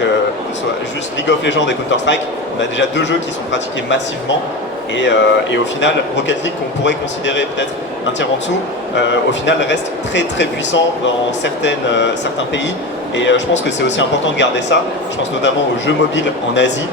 soit juste League of Legends et Counter-Strike, on a déjà 2 jeux qui sont pratiqués massivement. Et au final, Rocket League, qu'on pourrait considérer peut-être un tiers en dessous, au final reste très très puissant dans certains pays. Et je pense que c'est aussi important de garder ça. Je pense notamment aux jeux mobiles en Asie.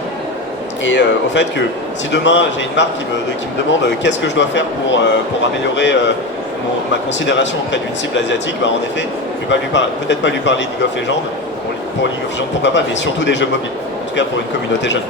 Et au fait que si demain j'ai une marque qui me demande qu'est-ce que je dois faire pour améliorer ma considération auprès d'une cible asiatique, bah en effet, je ne vais peut-être pas lui parler League of Legends. Pour League of Legends, pourquoi pas, mais surtout des jeux mobiles. En tout cas pour une communauté jeune.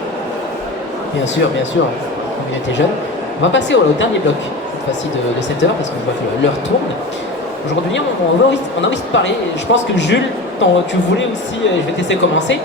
Bien sûr, communauté jeune. On va passer au dernier bloc, cette fois-ci de cette heure, parce qu'on voit que l'heure tourne. Aujourd'hui, on a envie de parler, je pense que Jules, tu voulais aussi, je vais te laisser commencer,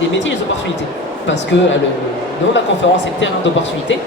les métiers et les opportunités. Parce que le nom de la conférence est terrain d'opportunités,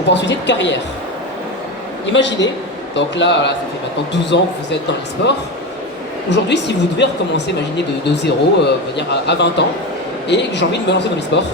opportunités de carrière. Imaginez, donc là, ça fait maintenant 12 ans que vous êtes dans l'e-sport. Aujourd'hui, si vous devez recommencer, imaginez de zéro, on va dire à 20 ans, et que j'ai envie de me lancer dans l'e-sport,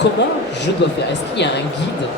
comment je dois faire? Est-ce qu'il y a un guide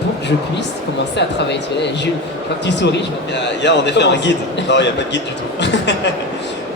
pour que je puisse commencer à travailler? Tu vois, Jules, quand tu souris, Il y a en effet un guide. Non, il n'y a pas de guide du tout.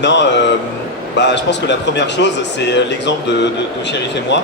Non, je pense que la première chose, c'est l'exemple de Shérif et moi.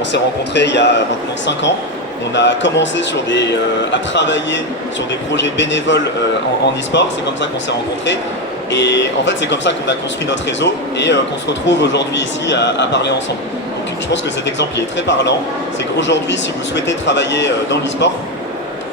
On s'est rencontrés il y a maintenant 5 ans. On a commencé à travailler sur des projets bénévoles en e-sport. C'est comme ça qu'on s'est rencontrés. Et en fait, c'est comme ça qu'on a construit notre réseau et qu'on se retrouve aujourd'hui ici à parler ensemble. Donc, je pense que cet exemple il est très parlant. C'est qu'aujourd'hui, si vous souhaitez travailler dans l'e-sport,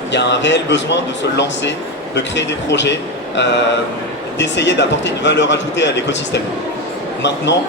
il y a un réel besoin de se lancer, de créer des projets, d'essayer d'apporter une valeur ajoutée à l'écosystème. Maintenant,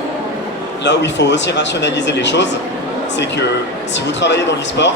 là où il faut aussi rationaliser les choses, c'est que si vous travaillez dans l'e-sport,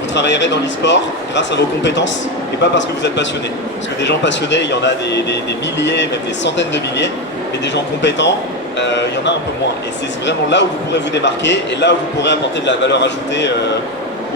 vous travaillerez dans l'e-sport grâce à vos compétences et pas parce que vous êtes passionné. Parce que des gens passionnés, il y en a des milliers, même des centaines de milliers, mais des gens compétents, il y en a un peu moins. Et c'est vraiment là où vous pourrez vous démarquer et là où vous pourrez apporter de la valeur ajoutée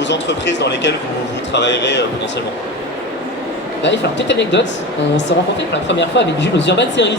aux entreprises dans lesquelles vous travaillerez potentiellement. Là, il fait une petite anecdote. On s'est rencontrés pour la première fois avec Jules aux Urban Series.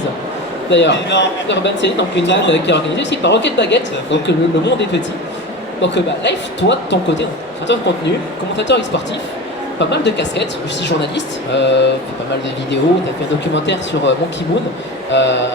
D'ailleurs, Urban Series, donc une LAN qui est organisée aussi par Rocket Baguette, donc le monde est petit. Donc Life, toi de ton côté, créateur de contenu, commentateur e-sportif, pas mal de casquettes, aussi journaliste, fait pas mal de vidéos, tu as fait un documentaire sur Monkey Moon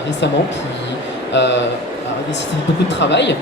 récemment qui a nécessité beaucoup de travail.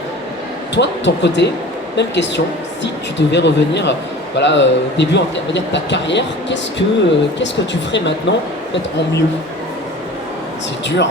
Toi de ton côté, même question, si tu devais revenir au début on va dire, de ta carrière, qu'est-ce que tu ferais maintenant peut-être en mieux? C'est dur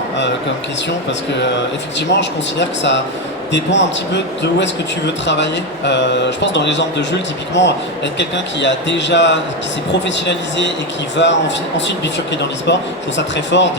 comme question parce que effectivement je considère que ça dépend un petit peu de où est-ce que tu veux travailler. Je pense dans l'exemple de Jules, typiquement, être quelqu'un qui s'est professionnalisé et qui va ensuite bifurquer dans l'e-sport, je trouve ça très fort,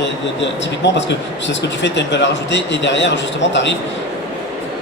typiquement parce que tu sais ce que tu fais, tu as une valeur ajoutée et derrière justement tu arrives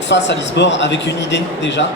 face à l'e-sport avec une idée déjà.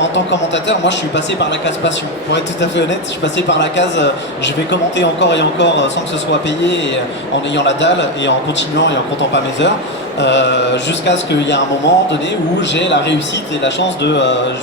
En tant que commentateur, moi je suis passé par la case passion. Pour être tout à fait honnête, je suis passé par la case je vais commenter encore et encore sans que ce soit payé et en ayant la dalle et en continuant et en comptant pas mes heures. Jusqu'à ce qu'il y ait un moment donné où j'ai la réussite et la chance de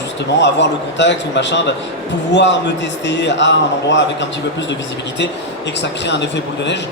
justement avoir le contact ou machin, de pouvoir me tester à un endroit avec un petit peu plus de visibilité et que ça crée un effet boule de neige.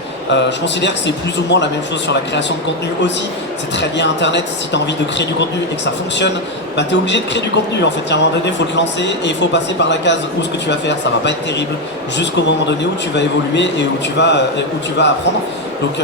Je considère que c'est plus ou moins la même chose sur la création de contenu aussi. C'est très lié à internet. Si tu as envie de créer du contenu et que ça fonctionne, bah, tu es obligé de créer du contenu en fait. À un moment donné, il faut te lancer et il faut passer par la case où ce que tu vas faire, ça va pas être terrible, jusqu'au moment donné où tu vas évoluer et où tu vas apprendre. Donc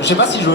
je sais pas si je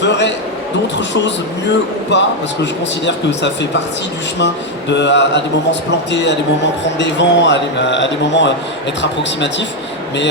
ferais d'autres choses mieux ou pas, parce que je considère que ça fait partie du chemin à des moments se planter, à des moments prendre des vents, à des moments être approximatif. Mais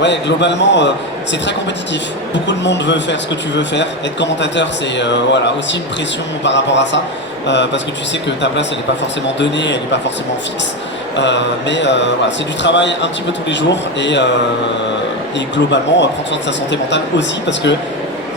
ouais, globalement, c'est très compétitif. Beaucoup de monde veut faire ce que tu veux faire. Être commentateur, c'est aussi une pression par rapport à ça, parce que tu sais que ta place, elle n'est pas forcément donnée, elle n'est pas forcément fixe. C'est du travail un petit peu tous les jours et globalement, prendre soin de sa santé mentale aussi, parce que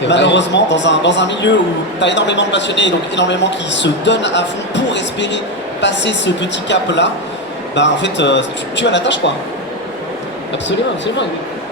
malheureusement, dans un milieu où tu as énormément de passionnés et donc énormément qui se donnent à fond pour espérer passer ce petit cap-là, bah en fait, tu as la tâche quoi. Absolument, absolument.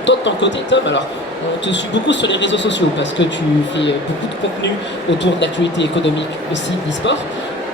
Toi de ton côté, Tom, alors on te suit beaucoup sur les réseaux sociaux parce que tu fais beaucoup de contenu autour de l'actualité économique aussi de l'e-sport.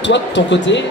Toi de ton côté,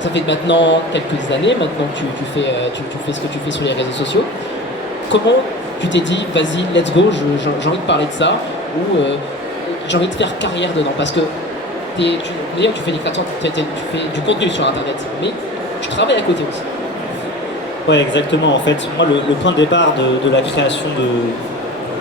ça fait maintenant quelques années, maintenant tu fais ce que tu fais sur les réseaux sociaux. Comment tu t'es dit, vas-y, let's go, j'ai envie de parler de ça, ou j'ai envie de faire carrière dedans, parce que tu fais des créations, tu fais du contenu sur internet, mais tu travailles à côté aussi. Ouais, exactement. En fait, moi, le point de départ de la création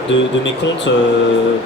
de mes comptes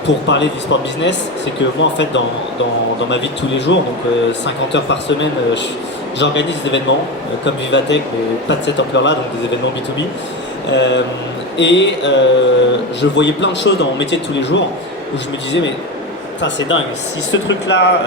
pour parler de l'e-sport business, c'est que moi en fait dans ma vie de tous les jours, donc 50 heures par semaine, j'organise des événements comme Vivatech, mais pas de cette ampleur-là, donc des événements B2B. Je voyais plein de choses dans mon métier de tous les jours où je me disais mais putain, c'est dingue, si ce truc-là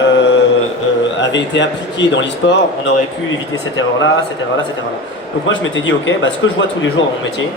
avait été appliqué dans l'e-sport, on aurait pu éviter cette erreur-là, cette erreur-là, cette erreur-là. Donc moi je m'étais dit ok, ce que je vois tous les jours dans mon métier,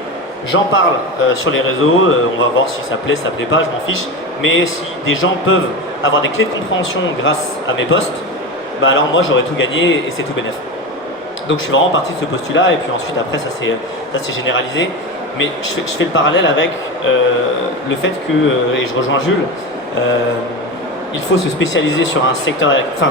j'en parle sur les réseaux, on va voir si ça plaît pas, je m'en fiche. Mais si des gens peuvent avoir des clés de compréhension grâce à mes posts, alors moi j'aurais tout gagné et c'est tout bénef. Donc je suis vraiment parti de ce postulat et puis ensuite après ça s'est généralisé. Mais je fais le parallèle avec le fait que, et je rejoins Jules, il faut se spécialiser sur un secteur, enfin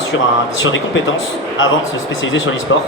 sur des compétences avant de se spécialiser sur l'e-sport.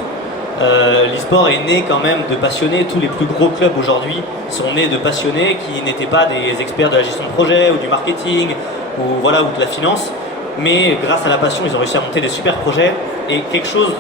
L'e-sport est né quand même de passionnés. Tous les plus gros clubs aujourd'hui sont nés de passionnés qui n'étaient pas des experts de la gestion de projet ou du marketing ou de la finance, mais grâce à la passion ils ont réussi à monter des super projets. Et quelque chose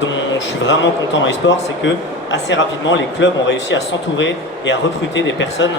dont je suis vraiment content dans l'e-sport, c'est que assez rapidement les clubs ont réussi à s'entourer et à recruter des personnes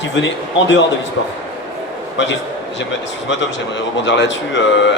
qui venaient en dehors de l'e-sport. Excuse-moi Tom, j'aimerais rebondir là-dessus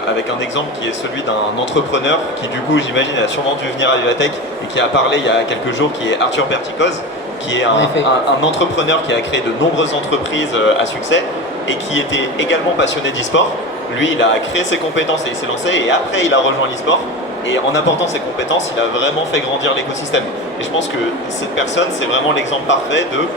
avec un exemple qui est celui d'un entrepreneur qui du coup j'imagine a sûrement dû venir à Vivatech et qui a parlé il y a quelques jours, qui est Arthur Berticoz, qui est un entrepreneur qui a créé de nombreuses entreprises à succès et qui était également passionné d'e-sport. Lui il a créé ses compétences et il s'est lancé et après il a rejoint l'e-sport. Et en apportant ses compétences, il a vraiment fait grandir l'écosystème. Et je pense que cette personne, c'est vraiment l'exemple parfait de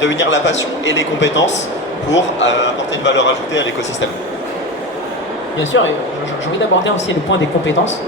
réunir la passion et les compétences pour apporter une valeur ajoutée à l'écosystème. Bien sûr, et j'ai envie d'aborder aussi le point des compétences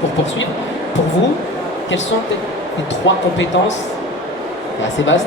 pour poursuivre. Pour vous, quelles sont les 3 compétences assez vastes,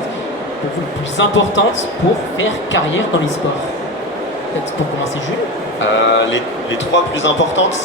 pour vous, les plus importantes pour faire carrière dans l'e-sport? Peut-être pour commencer, Jules. Les 3 plus importantes,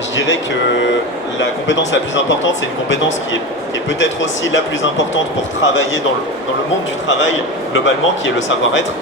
je dirais que la compétence la plus importante, c'est une compétence qui est peut-être aussi la plus importante pour travailler dans le monde du travail globalement, qui est le savoir-être,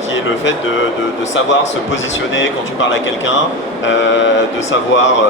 qui est le fait de savoir se positionner quand tu parles à quelqu'un, de savoir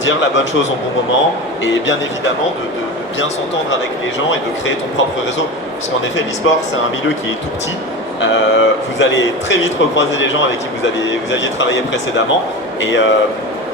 dire la bonne chose au bon moment et bien évidemment de bien s'entendre avec les gens et de créer ton propre réseau. Parce qu'en effet, l'e-sport, c'est un milieu qui est tout petit. Vous allez très vite recroiser les gens avec qui vous aviez travaillé précédemment et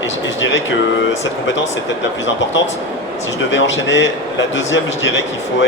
je dirais que cette compétence c'est peut-être la plus importante. Si je devais enchaîner, la deuxième, je dirais qu'il faut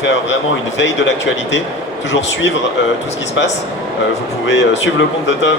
faire vraiment une veille de l'actualité, toujours suivre tout ce qui se passe. Vous pouvez suivre le compte de Tom,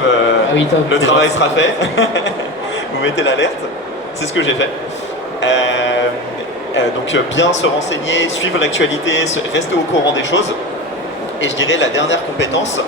Tom, le travail sera fait, vous mettez l'alerte, c'est ce que j'ai fait. Donc bien se renseigner, suivre l'actualité, rester au courant des choses. Et je dirais la dernière compétence,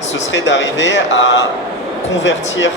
ce serait d'arriver à convertir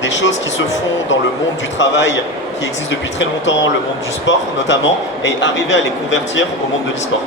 des choses qui se font dans le monde du travail, qui existe depuis très longtemps, le monde du sport notamment, et arriver à les convertir au monde de l'e-sport.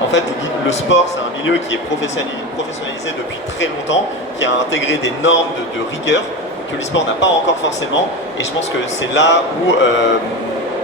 En fait, le sport, c'est un milieu qui est professionnalisé depuis très longtemps, qui a intégré des normes de rigueur que l'e-sport n'a pas encore forcément, et je pense que c'est là où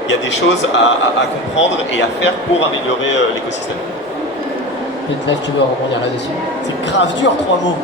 il y a des choses à comprendre et à faire pour améliorer l'écosystème. Peut-être tu veux rebondir là-dessus. C'est grave dur, 3 mots.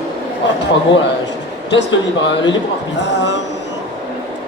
3 mots, là, je laisse le libre arbitre.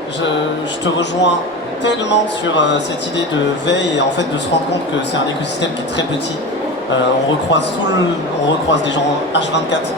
Je te rejoins tellement sur cette idée de veille et en fait de se rendre compte que c'est un écosystème qui est très petit. On recroise des gens H24,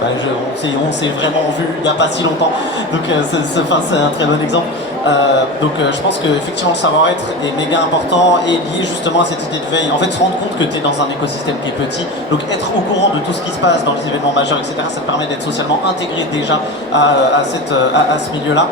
on s'est vraiment vu il n'y a pas si longtemps, donc c'est un très bon exemple. Je pense qu'effectivement le savoir-être est méga important et lié justement à cette idée de veille. En fait, se rendre compte que tu es dans un écosystème qui est petit, donc être au courant de tout ce qui se passe dans les événements majeurs, etc., ça te permet d'être socialement intégré déjà à ce milieu-là.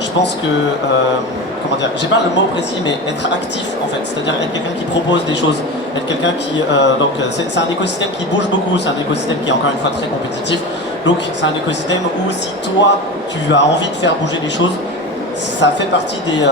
Je pense que, j'ai pas le mot précis, mais être actif en fait, c'est-à-dire être quelqu'un qui propose des choses, être quelqu'un qui... c'est un écosystème qui bouge beaucoup, c'est un écosystème qui est encore une fois très compétitif, donc c'est un écosystème où si toi tu as envie de faire bouger les choses, ça fait partie des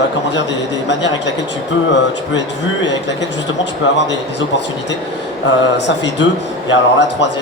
manières avec lesquelles tu peux être vu et avec lesquelles justement tu peux avoir des opportunités. Ça fait 2, et alors la 3e...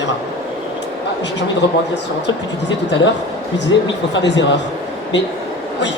J'ai envie de rebondir sur un truc que tu disais tout à l'heure. Tu disais oui, il faut faire des erreurs. Mais oui.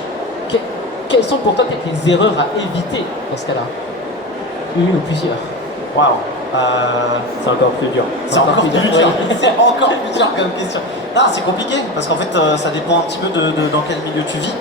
Quelles sont pour toi peut-être les erreurs à éviter dans ce cas-là? Une ou plusieurs? Waouh. C'est encore plus dur. C'est encore plus dur. C'est encore plus dur comme question. Non, c'est compliqué parce qu'en fait, ça dépend un petit peu dans quel milieu tu vis.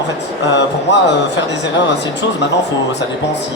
En fait, pour moi, faire des erreurs, c'est une chose. Maintenant, ça dépend si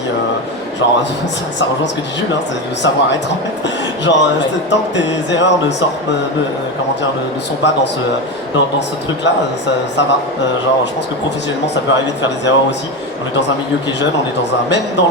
Genre, ça rejoint ce que dit Jules, hein, c'est le savoir-être en fait. Genre, tant que tes erreurs ne sortent, ne sont pas dans ce truc-là, ça va. Genre, je pense que professionnellement, ça peut arriver de faire des erreurs aussi. On est dans un milieu qui est jeune, on est même dans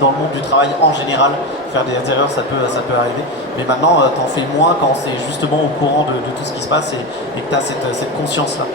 le monde du travail en général, faire des erreurs, ça peut arriver. Mais maintenant, t'en fais moins quand c'est justement au courant de tout ce qui se passe et que t'as cette conscience-là.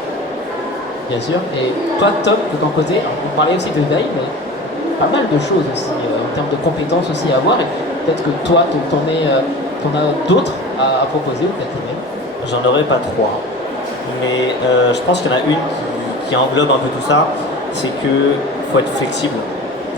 Bien sûr. Et toi, Tom, de ton côté, alors, on parlait aussi de veille, mais pas mal de choses aussi en termes de compétences aussi à avoir. Et peut-être que toi, t'en as d'autres à proposer, ou peut-être les mêmes. J'en aurais pas trois. Mais je pense qu'il y en a une qui englobe un peu tout ça, c'est que faut être flexible.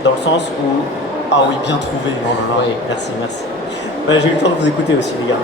Dans le sens où... Ah oui, bien trouvé. Oh là là. Oui, merci. Ouais, j'ai eu le temps de vous écouter aussi, les gars.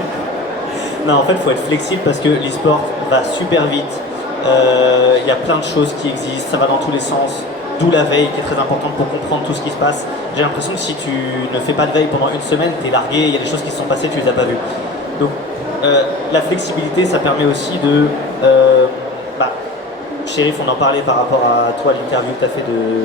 Non, en fait, il faut être flexible parce que l'e-sport va super vite. Il y a plein de choses qui existent, ça va dans tous les sens. D'où la veille qui est très importante pour comprendre tout ce qui se passe. J'ai l'impression que si tu ne fais pas de veille pendant une semaine, t'es largué, il y a des choses qui se sont passées, tu les as pas vues. Donc la flexibilité, ça permet aussi de... Chérif, on en parlait par rapport à toi, l'interview que tu as fait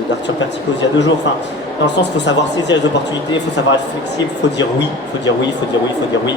d'Arthur Perticos il y a 2 jours. Enfin, dans le sens, il faut savoir saisir les opportunités, il faut savoir être flexible, il faut dire oui, il faut dire oui.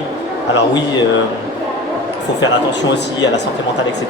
Alors oui, il faut faire attention aussi à la santé mentale, etc.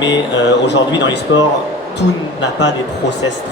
Mais aujourd'hui, dans l'e-sport, tout n'a pas des process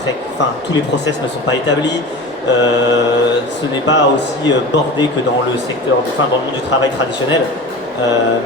tous les process ne sont pas établis. Ce n'est pas aussi bordé que dans le secteur, dans le monde du travail traditionnel,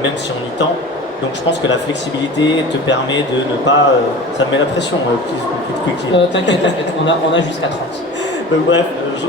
même si on y tend. Donc je pense que la flexibilité te permet de ne pas... ça me met la pression, T'inquiète, on a jusqu'à 30. Donc bref,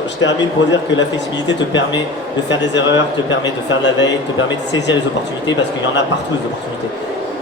je termine pour dire que la flexibilité te permet de faire des erreurs, te permet de faire de la veille, te permet de saisir les opportunités parce qu'il y en a partout des opportunités.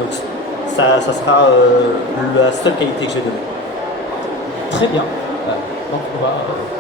Donc ça sera la seule qualité que je vais donner. Très bien. Donc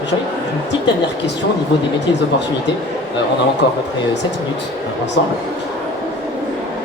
j'ai une petite dernière question au niveau des métiers et des opportunités. On a encore à peu près 7 minutes ensemble.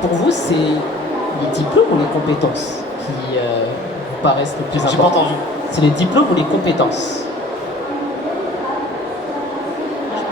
Pour vous, c'est les diplômes ou les compétences qui vous paraissent les plus importantes? J'ai pas entendu. C'est les diplômes ou les compétences?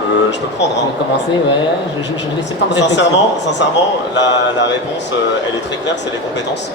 Je peux prendre. On va commencer, ouais. Je vais laisser le temps de réflexion. Sincèrement, la réponse, elle est très claire, c'est les compétences.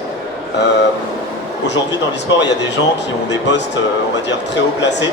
Aujourd'hui, dans l'e-sport, il y a des gens qui ont des postes, on va dire, très haut placés.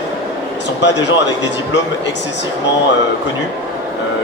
Ils ne sont pas des gens avec des diplômes excessivement connus.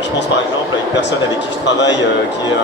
Je pense par exemple à une personne avec qui je travaille qui est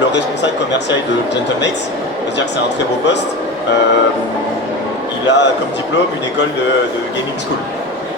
le responsable commercial de Gentlemates. On va dire que c'est un très beau poste. Il a comme diplôme une école de gaming school,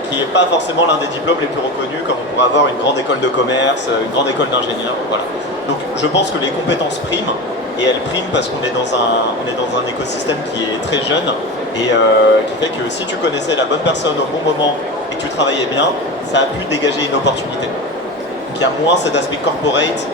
qui n'est pas forcément l'un des diplômes les plus reconnus comme on pourrait avoir une grande école de commerce, une grande école d'ingénieur. Voilà. Donc je pense que les compétences priment, et elles priment parce qu'on est dans un écosystème qui est très jeune et qui fait que si tu connaissais la bonne personne au bon moment et que tu travaillais bien, ça a pu dégager une opportunité. Donc il y a moins cet aspect corporate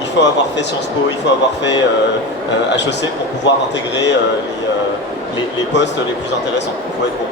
il faut avoir fait Sciences Po, il faut avoir fait HEC pour pouvoir intégrer les postes les plus intéressants. Il faut être bon.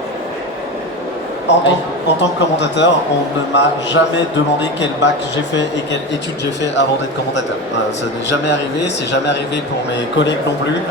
En tant que commentateur, on ne m'a jamais demandé quel bac j'ai fait et quelle étude j'ai fait avant d'être commentateur. Ça n'est jamais arrivé, c'est jamais arrivé pour mes collègues non plus.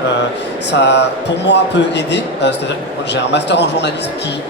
Ça, pour moi, peut aider. C'est-à-dire que j'ai un master en journalisme qui,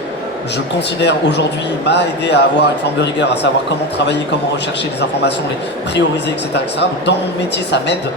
je considère aujourd'hui, m'a aidé à avoir une forme de rigueur, à savoir comment travailler, comment rechercher des informations, les prioriser, etc. Donc dans mon métier, ça m'aide.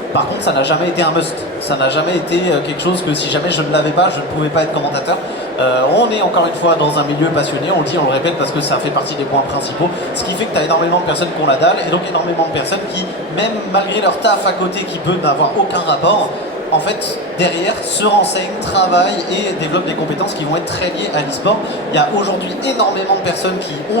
Par contre, ça n'a jamais été un must. Ça n'a jamais été quelque chose que si jamais je ne l'avais pas, je ne pouvais pas être commentateur. On est encore une fois dans un milieu passionné, on le dit, on le répète parce que ça fait partie des points principaux. Ce qui fait que tu as énormément de personnes qui ont la dalle et donc énormément de personnes qui, même malgré leur taf à côté qui peut n'avoir aucun rapport, en fait, derrière, se renseignent, travaillent et développent des compétences qui vont être très liées à l'e-sport. Il y a aujourd'hui énormément de personnes qui ont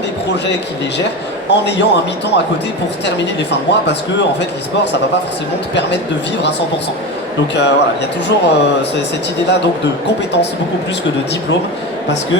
des projets, qui les gèrent, en ayant un mi-temps à côté pour terminer les fins de mois, parce que en fait, l'e-sport, ça va pas forcément te permettre de vivre à 100%. Donc voilà, il y a toujours cette idée-là donc de compétences beaucoup plus que de diplôme, parce que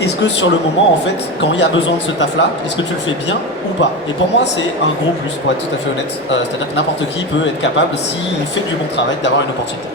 est-ce que sur le moment, en fait, quand il y a besoin de ce taf-là, est-ce que tu le fais bien ou pas? Et pour moi, c'est un gros plus, pour être tout à fait honnête. C'est-à-dire que n'importe qui peut être capable, s'il fait du bon travail, d'avoir une opportunité.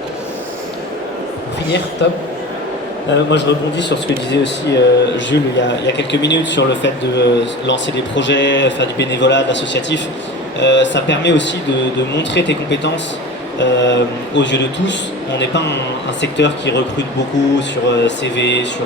Pour finir, Tom. Moi, je rebondis sur ce que disait aussi Jules il y a quelques minutes sur le fait de lancer des projets, faire du bénévolat, de l'associatif. Ça permet aussi de montrer tes compétences aux yeux de tous. On n'est pas un secteur qui recrute beaucoup sur CV, sur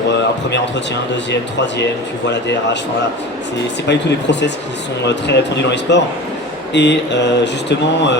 un premier entretien, deuxième, troisième, tu vois la DRH, voilà. C'est pas du tout des process qui sont très répandus dans les sports. Et justement,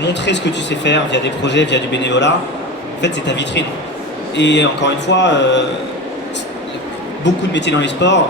montrer ce que tu sais faire via des projets, via du bénévolat, en fait c'est ta vitrine. Et encore une fois, beaucoup de métiers dans les sports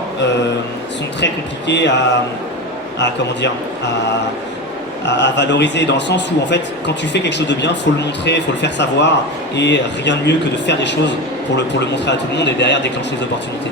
sont très compliqués comment dire, à valoriser, dans le sens où en fait quand tu fais quelque chose de bien, faut le montrer, faut le faire savoir, et rien de mieux que de faire des choses pour le montrer à tout le monde et derrière déclencher les opportunités.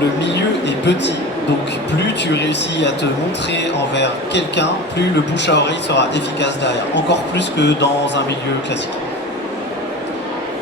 Le milieu est petit, donc plus tu réussis à te montrer envers quelqu'un, plus le bouche à oreille sera efficace derrière, encore plus que dans un milieu classique.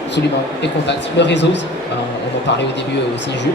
Absolument, les contacts, le réseau aussi. On en parlait au début aussi, Jules.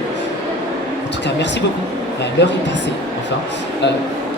En tout cas, merci beaucoup. L'heure est passée, enfin.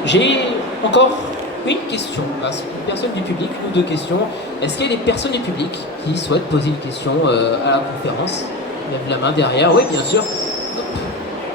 J'ai encore une question. Une personne du public, une ou deux questions. Est-ce qu'il y a des personnes du public qui souhaitent poser une question à la conférence? Lève la main derrière. Oui, bien sûr. Hop.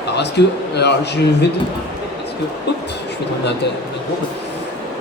Alors, je vais je vais donner un micro.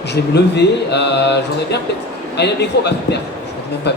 Je vais me lever. J'en ai bien peut-être. Ah, il y a le micro, super.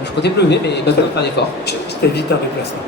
Je comptais me lever, mais besoin de faire l'effort. Je t'évite un déplacement.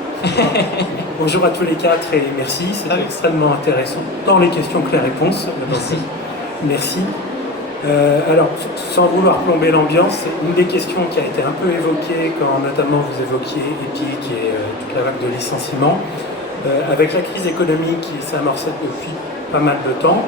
Bonjour à tous les quatre et merci, c'était extrêmement intéressant dans les questions que les réponses. Merci. Merci. Alors, sans vouloir plomber l'ambiance, une des questions qui a été un peu évoquée quand notamment vous évoquiez Epic et toute la vague de licenciements, avec la crise économique qui s'est amorcée depuis pas mal de temps,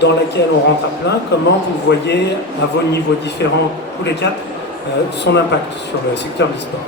dans laquelle on rentre à plein, comment vous voyez à vos niveaux différents, tous les quatre, son impact sur le secteur du sport?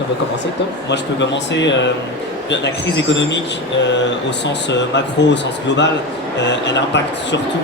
On va commencer, Tom. Moi je peux commencer. La crise économique au sens macro, au sens global, elle impacte surtout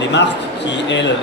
les marques qui, elles,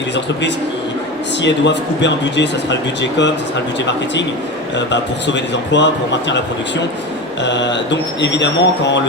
et les entreprises qui, si elles doivent couper un budget, ça sera le budget com, ça sera le budget marketing, pour sauver des emplois, pour maintenir la production. Donc évidemment, quand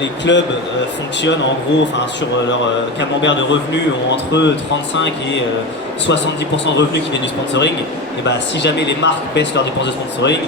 les clubs fonctionnent en gros, sur leur camembert de revenus ont entre 35 et 70% de revenus qui viennent du sponsoring, et si jamais les marques baissent leurs dépenses de sponsoring,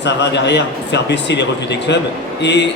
ça va derrière faire baisser les revenus des clubs et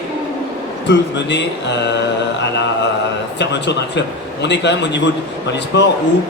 peut mener à la fermeture d'un club. On est quand même au niveau dans les sports où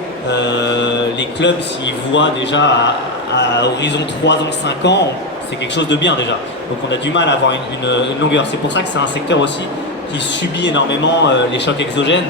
les clubs s'y voient déjà à horizon 3 ans, 5 ans, c'est quelque chose de bien déjà. Donc on a du mal à avoir une longueur. C'est pour ça que c'est un secteur aussi qui subit énormément les chocs exogènes,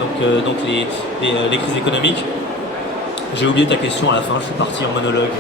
donc les crises économiques. J'ai oublié ta question à la fin, je suis parti en monologue.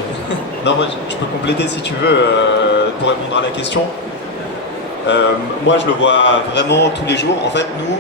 Non, moi je peux compléter si tu veux pour répondre à la question. Moi je le vois vraiment tous les jours. En fait, nous,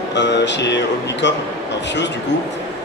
chez Omnicom, Fuse du coup,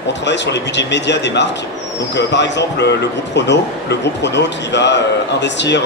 on travaille sur les budgets médias des marques. Donc par exemple le groupe Renault qui va investir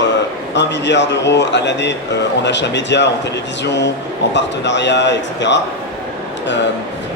1 milliard d'euros à l'année en achats médias, en télévision, en partenariat, etc.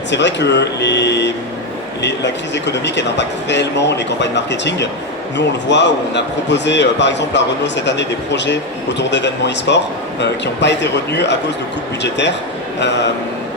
C'est vrai que la crise économique elle impacte réellement les campagnes marketing. Nous on le voit, où on a proposé par exemple à Renault cette année des projets autour d'événements e-sport qui n'ont pas été retenus à cause de coupes budgétaires.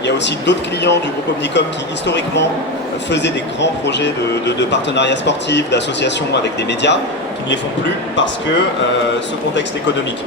Il y a aussi d'autres clients du groupe Omnicom qui historiquement faisaient des grands projets de partenariats sportifs, d'associations avec des médias, qui ne les font plus parce que ce contexte économique.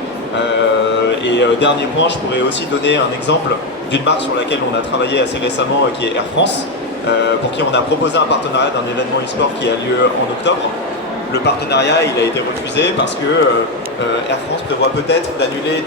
Dernier point, je pourrais aussi donner un exemple d'une marque sur laquelle on a travaillé assez récemment, qui est Air France, pour qui on a proposé un partenariat d'un événement e-sport qui a lieu en octobre. Le partenariat il a été refusé parce que Air France prévoit peut-être d'annuler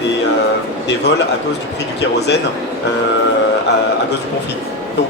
des vols à cause du prix du kérosène, à cause du conflit. Donc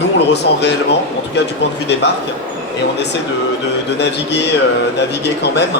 nous on le ressent réellement, en tout cas du point de vue des marques, et on essaie de naviguer quand même.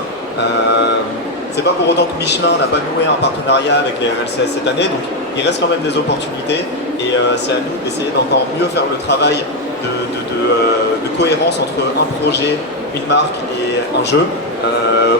C'est pas pour autant que Michelin n'a pas noué un partenariat avec les RLCS cette année, donc il reste quand même des opportunités, et c'est à nous d'essayer d'encore mieux faire le travail de cohérence entre un projet, une marque et un jeu,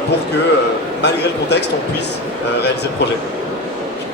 pour que malgré le contexte on puisse réaliser le projet.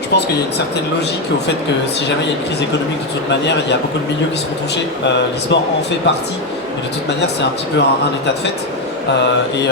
Je pense qu'il y a une certaine logique au fait que si jamais il y a une crise économique, de toute manière il y a beaucoup de milieux qui seront touchés. L'e-sport en fait partie, mais de toute manière c'est un petit peu un état de fait. Et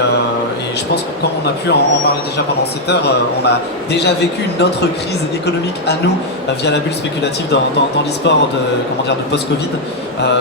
je pense que comme on a pu en parler déjà pendant cette heure, on a déjà vécu notre crise économique à nous via la bulle spéculative dans l'e-sport de post-Covid.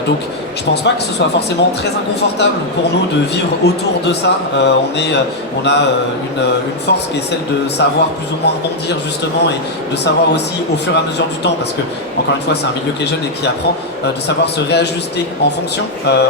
Donc je pense pas que ce soit forcément très inconfortable pour nous de vivre autour de ça. On a une force qui est celle de savoir plus ou moins rebondir justement, et de savoir aussi au fur et à mesure du temps, parce que encore une fois c'est un milieu qui est jeune et qui apprend, de savoir se réajuster en fonction.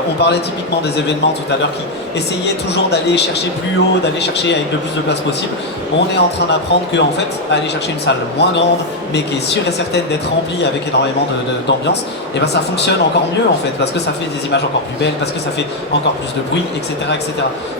On parlait typiquement des événements tout à l'heure qui essayaient toujours d'aller chercher plus haut, d'aller chercher avec le plus de place possible. On est en train d'apprendre qu'en fait, aller chercher une salle moins grande, mais qui est sûre et certaine d'être remplie avec énormément d'ambiance, et ben ça fonctionne encore mieux en fait, parce que ça fait des images encore plus belles, parce que ça fait encore plus de bruit, etc. etc.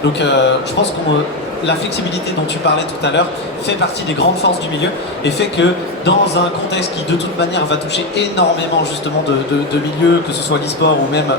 Donc je pense qu'on la flexibilité dont tu parlais tout à l'heure fait partie des grandes forces du milieu et fait que dans un contexte qui de toute manière va toucher énormément justement de milieux, que ce soit l'e-sport ou même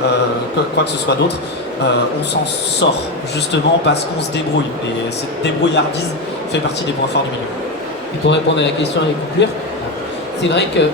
quoi que ce soit d'autre, on s'en sort justement parce qu'on se débrouille. Et cette débrouillardise fait partie des points forts du milieu. Et pour répondre à la question et conclure, c'est vrai que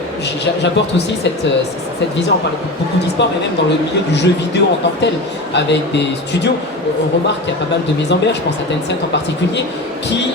j'apporte aussi cette vision, on parle beaucoup d'e-sport, mais même dans le milieu du jeu vidéo en tant que tel, avec des studios, on remarque qu'il y a pas mal de mises en berge, je pense à Tencent en particulier, qui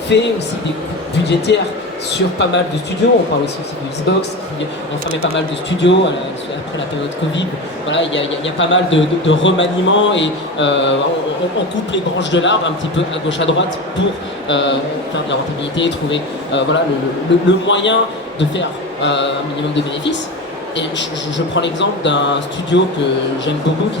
fait aussi des coupes budgétaires sur pas mal de studios. On parle aussi de Xbox, qui ont fermé pas mal de studios après la période Covid. Voilà, il y a pas mal de remaniements et on coupe les branches de l'arbre un petit peu à gauche à droite pour faire de la rentabilité, trouver voilà, le moyen de faire un minimum de bénéfices. Et je prends l'exemple d'un studio que j'aime beaucoup qui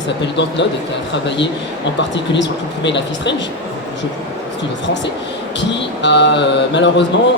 s'appelle Dontnod, qui a travaillé en particulier sur le premier Life is Strange, un studio français, qui a malheureusement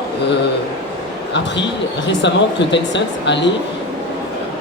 appris récemment que Tencent allait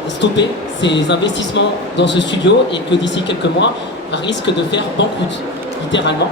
stopper ses investissements dans ce studio et que d'ici quelques mois risque de faire banqueroute, littéralement.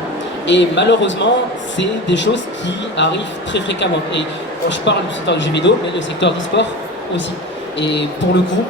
Et malheureusement, c'est des choses qui arrivent très fréquemment. Et je parle du secteur du jeu vidéo, mais le secteur d'e-sport aussi. Et pour le coup,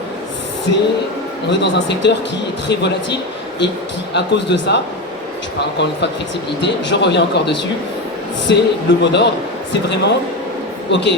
on est dans un secteur qui est très volatile et qui, à cause de ça, je parle encore une fois de flexibilité, je reviens encore dessus, c'est le mot d'ordre, c'est vraiment, ok,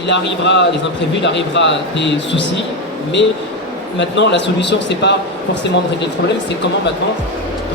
il arrivera des imprévus, il arrivera des soucis, mais maintenant la solution c'est pas forcément de régler le problème, c'est comment maintenant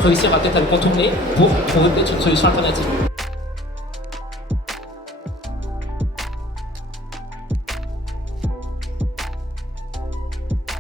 réussir à peut-être à le contourner pour trouver peut-être une solution alternative.